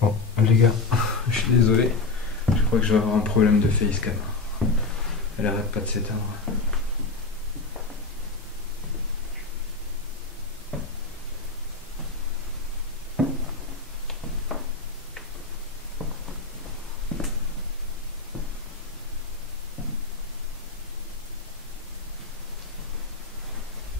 Bon, les gars, je suis désolé. Je crois que je vais avoir un problème de facecam. Elle arrête pas de s'éteindre.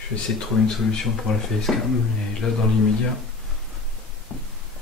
Je vais essayer de trouver une solution pour la facecam, mais là dans l'immédiat,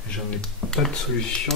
j'en ai pas de solution.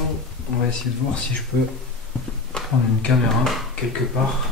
On va essayer de voir si je peux prendre une caméra quelque part,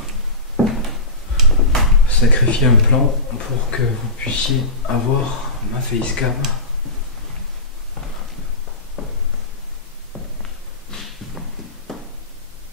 sacrifier un plan pour que vous puissiez avoir ma facecam.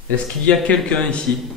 Est-ce qu'il y a quelqu'un ici?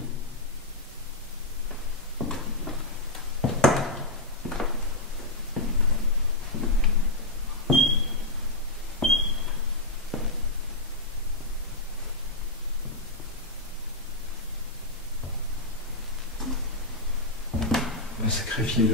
On va sacrifier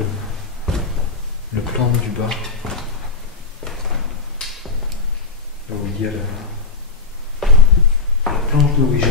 le plan du bas. Là où il y a la planche de Ouija.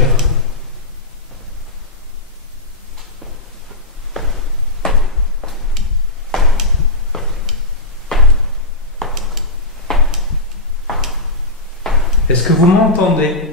Est-ce que vous m'entendez?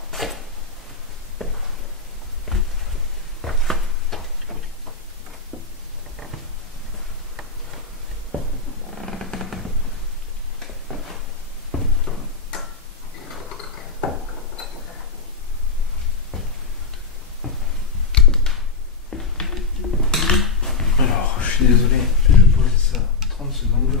Alors, je suis désolé, je pose ça 30 secondes.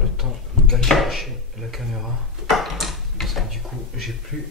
Le temps d'aller chercher la caméra. Parce que du coup, j'ai plus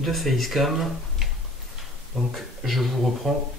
de facecam. Donc, je vous reprends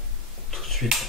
tout de suite.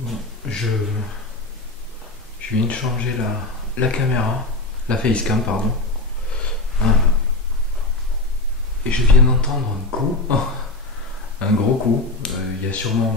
Bon, je viens de changer la caméra, la facecam, pardon. Voilà. Et je viens d'entendre un coup, un gros coup. Il y a sûrement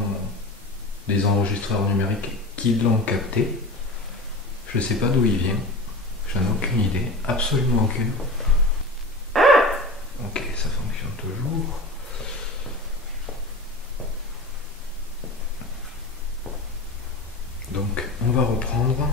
des enregistreurs numériques qui l'ont capté. Je sais pas d'où il vient. J'en ai aucune idée, absolument aucune. Ok, ça fonctionne toujours. Donc, on va reprendre.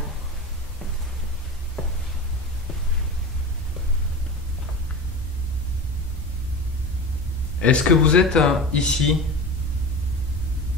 Est-ce que vous êtes ici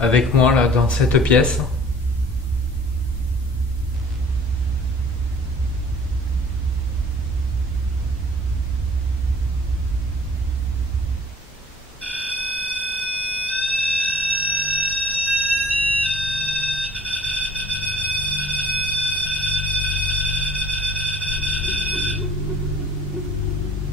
avec moi là dans cette pièce?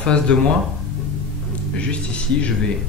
face de moi, juste ici, je vais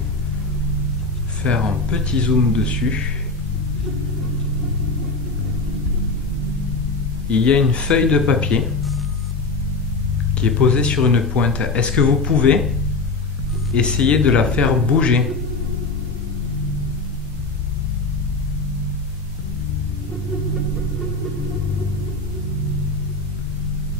faire un petit zoom dessus. Il y a une feuille de papier qui est posée sur une pointe. Est-ce que vous pouvez essayer de la faire bouger?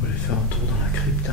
On va aller faire un tour dans la crypte.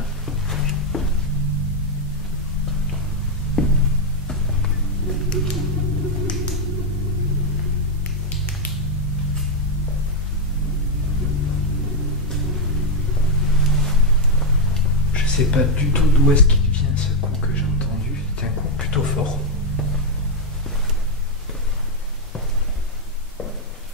Je sais pas du tout d'où est-ce qu'il vient ce coup que j'ai entendu. C'était un coup plutôt fort.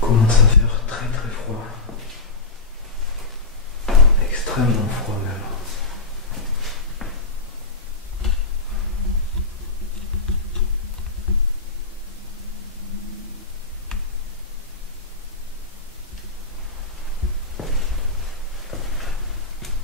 Commence à faire très très froid. Extrêmement froid même.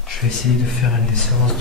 Je vais essayer de faire une séance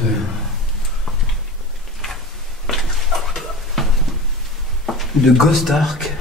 de Ghost Ark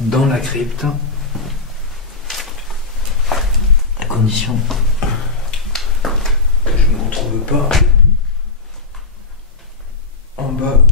dans la crypte. À condition que je ne me retrouve pas en bas.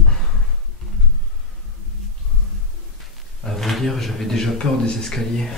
À vrai dire, j'avais déjà peur des escaliers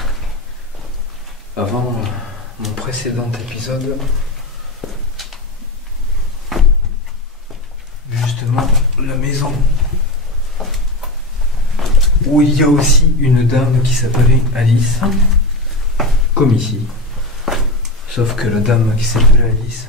avant mon précédent épisode. Justement, la maison où il y a aussi une dame qui s'appelait Alice, comme ici. Sauf que la dame qui s'appelait Alice,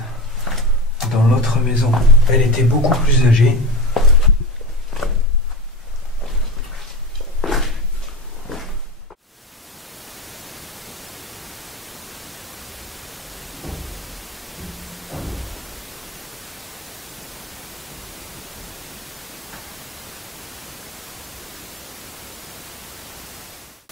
dans l'autre maison, elle était beaucoup plus âgée.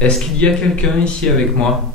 Est-ce qu'il y a quelqu'un ici avec moi?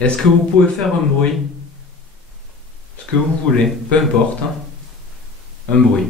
Est-ce que vous pouvez faire un bruit? Ce que vous voulez, peu importe, hein. Un bruit.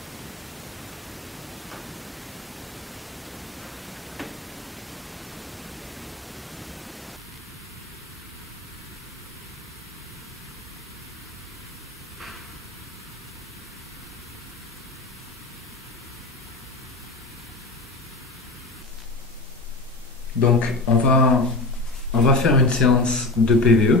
Donc on va faire une séance de PVE.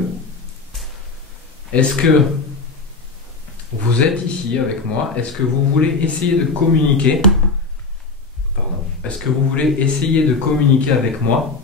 Est-ce que vous êtes ici avec moi? Est-ce que vous voulez essayer de communiquer? Pardon. Est-ce que vous voulez essayer de communiquer avec moi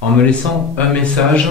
en me laissant un message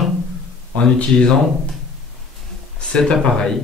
en utilisant cet appareil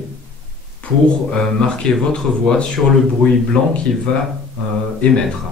pour marquer votre voix sur le bruit blanc qu'il va émettre?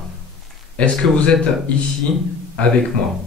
Est-ce que vous êtes ici avec moi?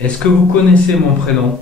Est-ce que vous connaissez mon prénom?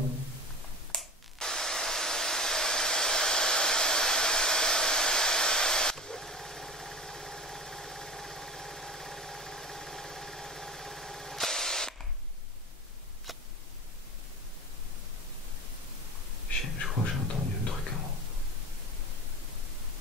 Je crois que j'ai entendu un truc avant.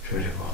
Je vais aller voir.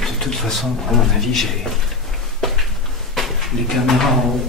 De toute façon, à mon avis, j'ai les caméras en haut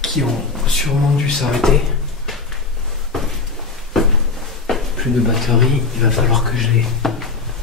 qui ont sûrement dû s'arrêter. Plus de batterie, il va falloir que je les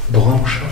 branche.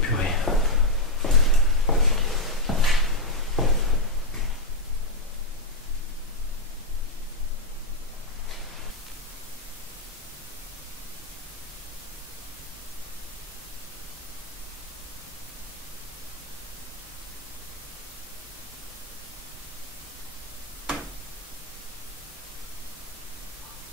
Purée.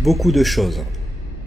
Beaucoup de choses.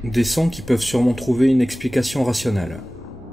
Des sons qui peuvent sûrement trouver une explication rationnelle.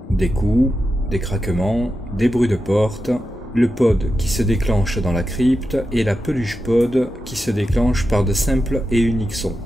Des coups, des craquements, des bruits de porte, le pod qui se déclenche dans la crypte et la peluche pod qui se déclenche par de simples et uniques sons.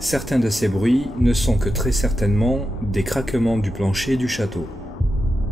Certains de ces bruits ne sont que très certainement des craquements du plancher du château.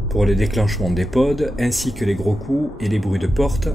Pour les déclenchements des pods ainsi que les gros coups et les bruits de porte,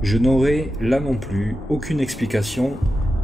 je n'aurai là non plus aucune explication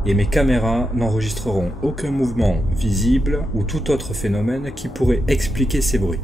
et mes caméras n'enregistreront aucun mouvement visible ou tout autre phénomène qui pourrait expliquer ces bruits.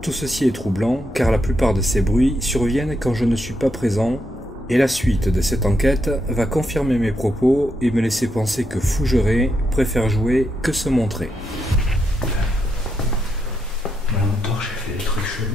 Tout ceci est troublant car la plupart de ces bruits surviennent quand je ne suis pas présent et la suite de cette enquête va confirmer mes propos et me laisser penser que Fougeray préfère jouer que se montrer. Voilà mon torche, j'ai fait des trucs chelous.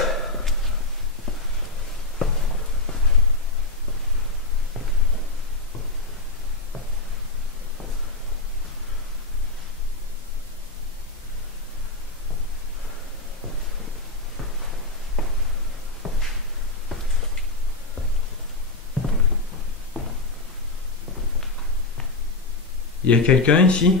Il y a quelqu'un ici?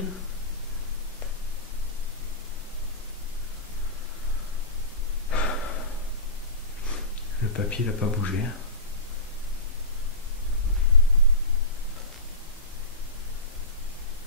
Le papier n'a pas bougé.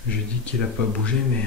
Je dis qu'il n'a pas bougé, mais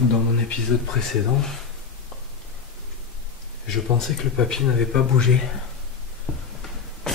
dans mon épisode précédent, je pensais que le papier n'avait pas bougé.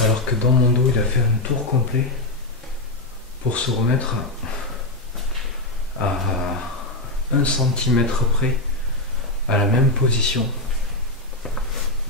Alors que dans mon dos, il a fait un tour complet pour se remettre à 1 centimètre près à la même position.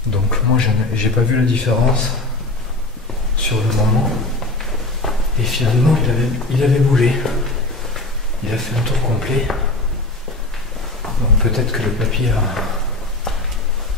Donc moi j'ai pas vu la différence sur le moment et finalement il avait bougé. Il a fait un tour complet. Donc peut-être que le papier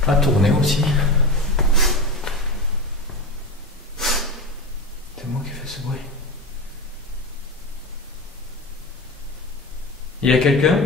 a tourné aussi. C'est moi qui fais ce bruit. Il y a quelqu'un ?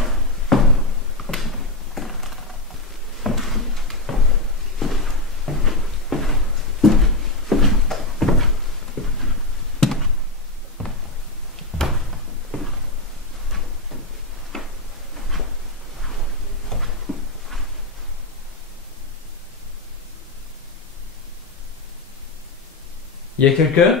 Il y a quelqu'un ?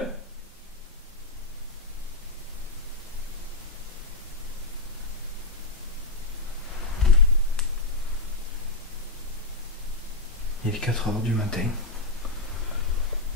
Il est 4 heures du matin.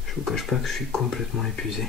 Je vous cache pas que je suis complètement épuisé.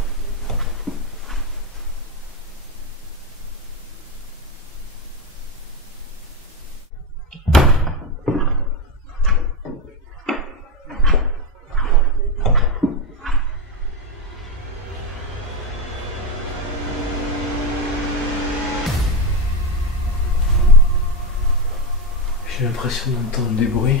J'ai l'impression d'entendre des bruits.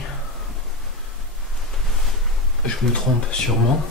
Je me trompe sûrement.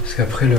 Parce qu'après il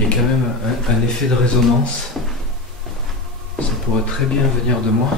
y a quand même un effet de résonance. Ça pourrait très bien venir de moi.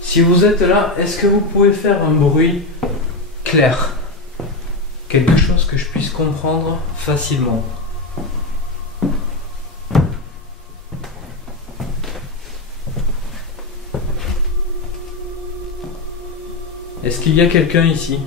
Si vous êtes là, est-ce que vous pouvez faire un bruit clair ? Quelque chose que je puisse comprendre facilement. Est-ce qu'il y a quelqu'un ici ?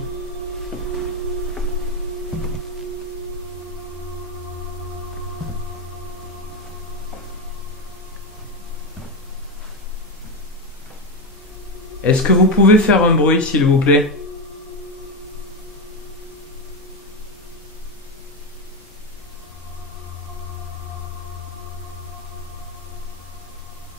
Est-ce que vous pouvez faire un bruit, s'il vous plaît ?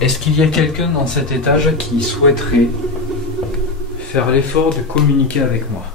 Est-ce qu'il y a quelqu'un dans cet étage qui souhaiterait faire l'effort de communiquer avec moi ?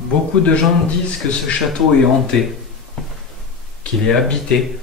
Beaucoup de gens disent que ce château est hanté, qu'il est habité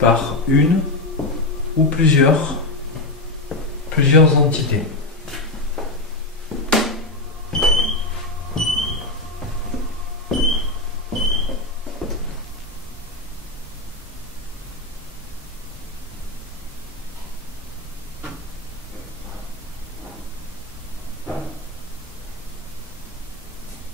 par une ou plusieurs entités.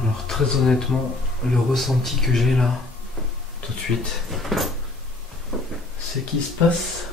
Alors très honnêtement, le ressenti que j'ai là, tout de suite, c'est qu'il se passe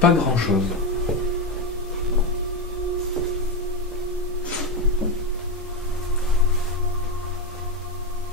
pas grand chose.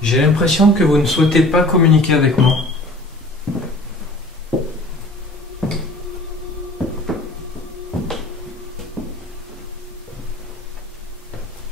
J'ai l'impression que vous ne souhaitez pas communiquer avec moi.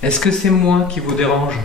Est-ce que c'est moi qui vous dérange?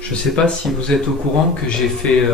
Je ne sais pas si vous êtes au courant que j'ai fait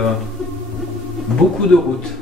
beaucoup de routes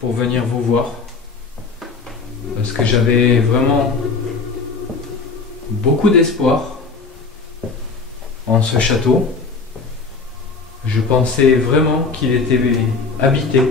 pour venir vous voir. Parce que j'avais vraiment beaucoup d'espoir en ce château. Je pensais vraiment qu'il était habité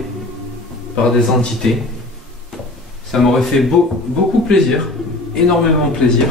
par des entités. Ça m'aurait fait beaucoup plaisir, énormément plaisir,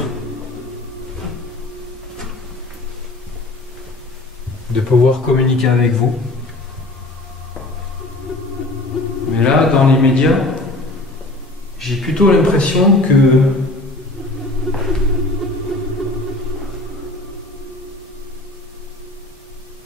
de pouvoir communiquer avec vous. Mais là, dans les médias, j'ai plutôt l'impression que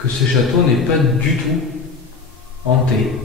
ce château n'est pas du tout hanté,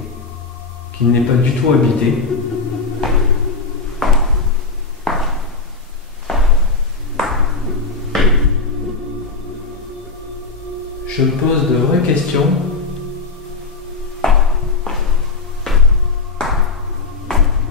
qu'il n'est pas du tout habité. Je me pose de vraies questions.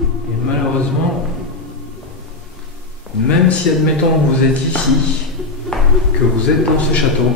Et malheureusement, même si admettons que vous êtes ici, que vous êtes dans ce château,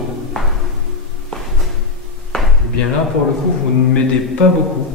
eh bien là pour le coup vous ne m'aidez pas beaucoup.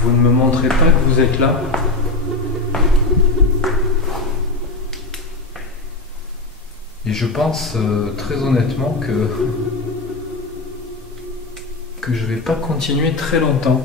Vous ne me montrez pas que vous êtes là. Et je pense très honnêtement que je vais pas continuer très longtemps.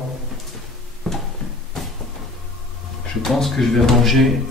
Je pense que je vais ranger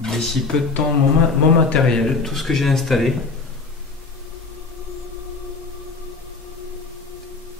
d'ici peu de temps mon matériel, tout ce que j'ai installé.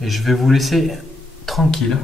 Et je vais vous laisser tranquille.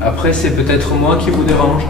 Après, c'est peut-être moi qui vous dérange.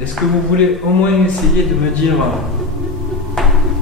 Est-ce que vous voulez au moins essayer de me dire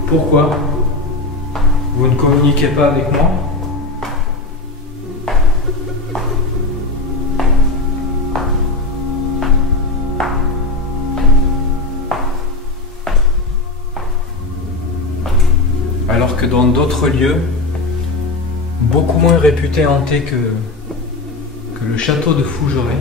pourquoi vous ne communiquez pas avec moi? Alors que dans d'autres lieux, beaucoup moins réputés hantés que le château de Fougeray,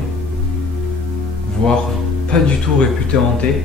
voire pas du tout réputé hanté,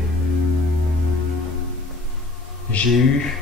j'ai eu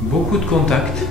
beaucoup de contacts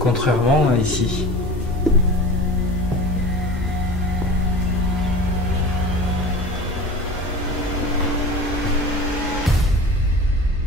contrairement à ici.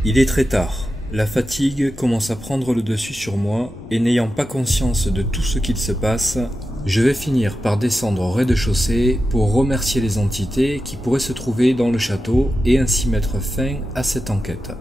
Il est très tard. La fatigue commence à prendre le dessus sur moi et n'ayant pas conscience de tout ce qu'il se passe, je vais finir par descendre au rez-de-chaussée pour remercier les entités qui pourraient se trouver dans le château et ainsi mettre fin à cette enquête.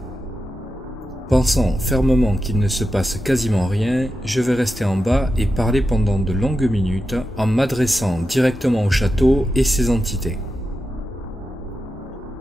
Pensant fermement qu'il ne se passe quasiment rien, je vais rester en bas et parler pendant de longues minutes en m'adressant directement au château et ses entités.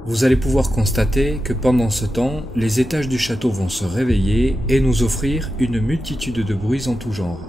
Vous allez pouvoir constater que pendant ce temps, les étages du château vont se réveiller et nous offrir une multitude de bruits en tout genre.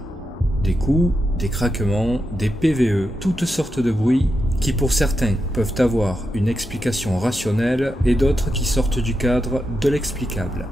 Des coups, des craquements, des PVE, toutes sortes de bruits qui pour certains peuvent avoir une explication rationnelle et d'autres qui sortent du cadre de l'explicable.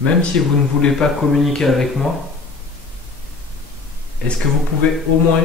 Même si vous ne voulez pas communiquer avec moi, est-ce que vous pouvez au moins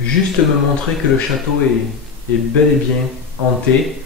juste me montrer que le château est bel et bien hanté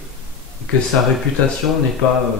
et que sa réputation n'est pas...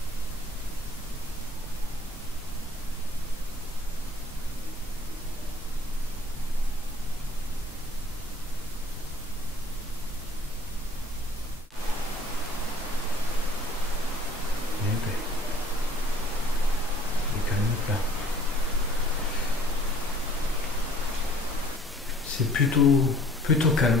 C'est plutôt calme.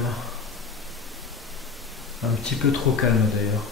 Un petit peu trop calme d'ailleurs.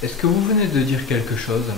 Est-ce que vous venez de dire quelque chose là?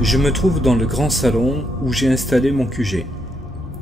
Je me trouve dans le grand salon où j'ai installé mon QG.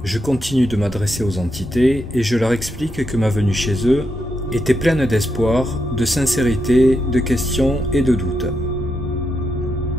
Je continue de m'adresser aux entités et je leur explique que ma venue chez eux était pleine d'espoir, de sincérité, de questions et de doutes.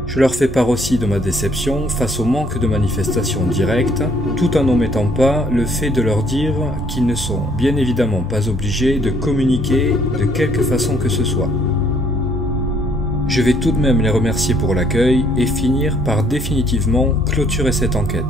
Je leur fais part aussi de ma déception face au manque de manifestations directes, tout en n'omettant pas le fait de leur dire qu'ils ne sont bien évidemment pas obligés de communiquer de quelque façon que ce soit. Je vais tout de même les remercier pour l'accueil et finir par définitivement clôturer cette enquête.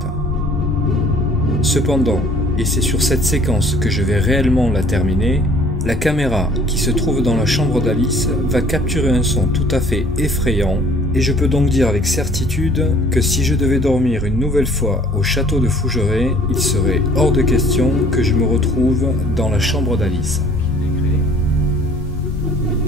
Cependant, et c'est sur cette séquence que je vais réellement la terminer, la caméra qui se trouve dans la chambre d'Alice va capturer un son tout à fait effrayant, et je peux donc dire avec certitude que si je devais dormir une nouvelle fois au château de Fougeray, il serait hors de question que je me retrouve dans la chambre d'Alice.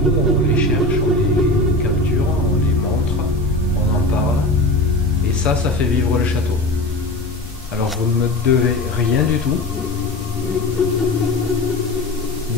On les cherche, on les capture, on les montre, on en parle, et ça fait vivre le château. Alors vous ne me devez rien du tout,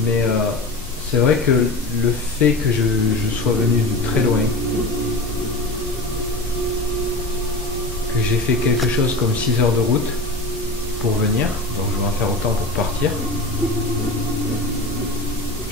mais c'est vrai que le fait que je sois venu de très loin, que j'ai fait quelque chose comme 6 heures de route pour venir, donc je vais en faire autant pour partir,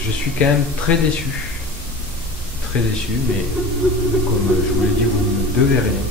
je suis quand même très déçu. Très déçu, mais comme je vous l'ai dit, vous ne me devez rien.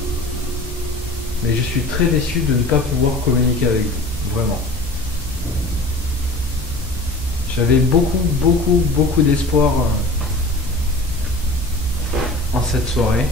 Mais je suis très déçu de ne pas pouvoir communiquer avec vous, vraiment. J'avais beaucoup d'espoir en cette soirée.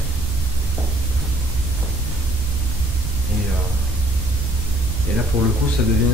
Et là, pour le coup, ça devient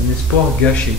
un espoir gâché.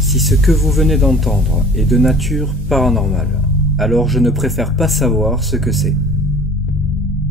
Si ce que vous venez d'entendre est de nature paranormale, alors je ne préfère pas savoir ce que c'est.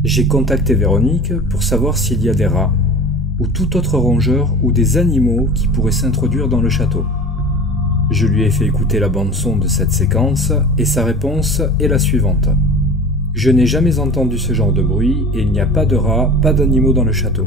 J'ai contacté Véronique pour savoir s'il y a des rats, ou tout autre rongeur ou des animaux qui pourraient s'introduire dans le château. Je lui ai fait écouter la bande-son de cette séquence et sa réponse est la suivante. Je n'ai jamais entendu ce genre de bruit et il n'y a pas de rats, pas d'animaux dans le château.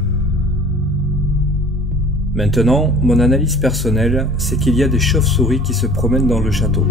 Maintenant, mon analyse personnelle, c'est qu'il y a des chauves-souris qui se promènent dans le château.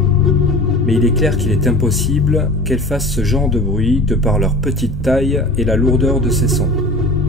Mais il est clair qu'il est impossible qu'elles fassent ce genre de bruit de par leur petite taille et la lourdeur de ces sons.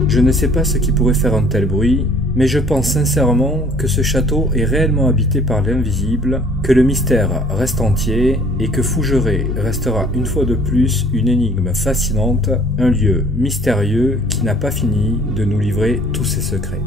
Je ne sais pas ce qui pourrait faire un tel bruit, mais je pense sincèrement que ce château est réellement habité par l'invisible, que le mystère reste entier et que Fougeray restera une fois de plus une énigme fascinante, un lieu mystérieux qui n'a pas fini de nous livrer tous ses secrets.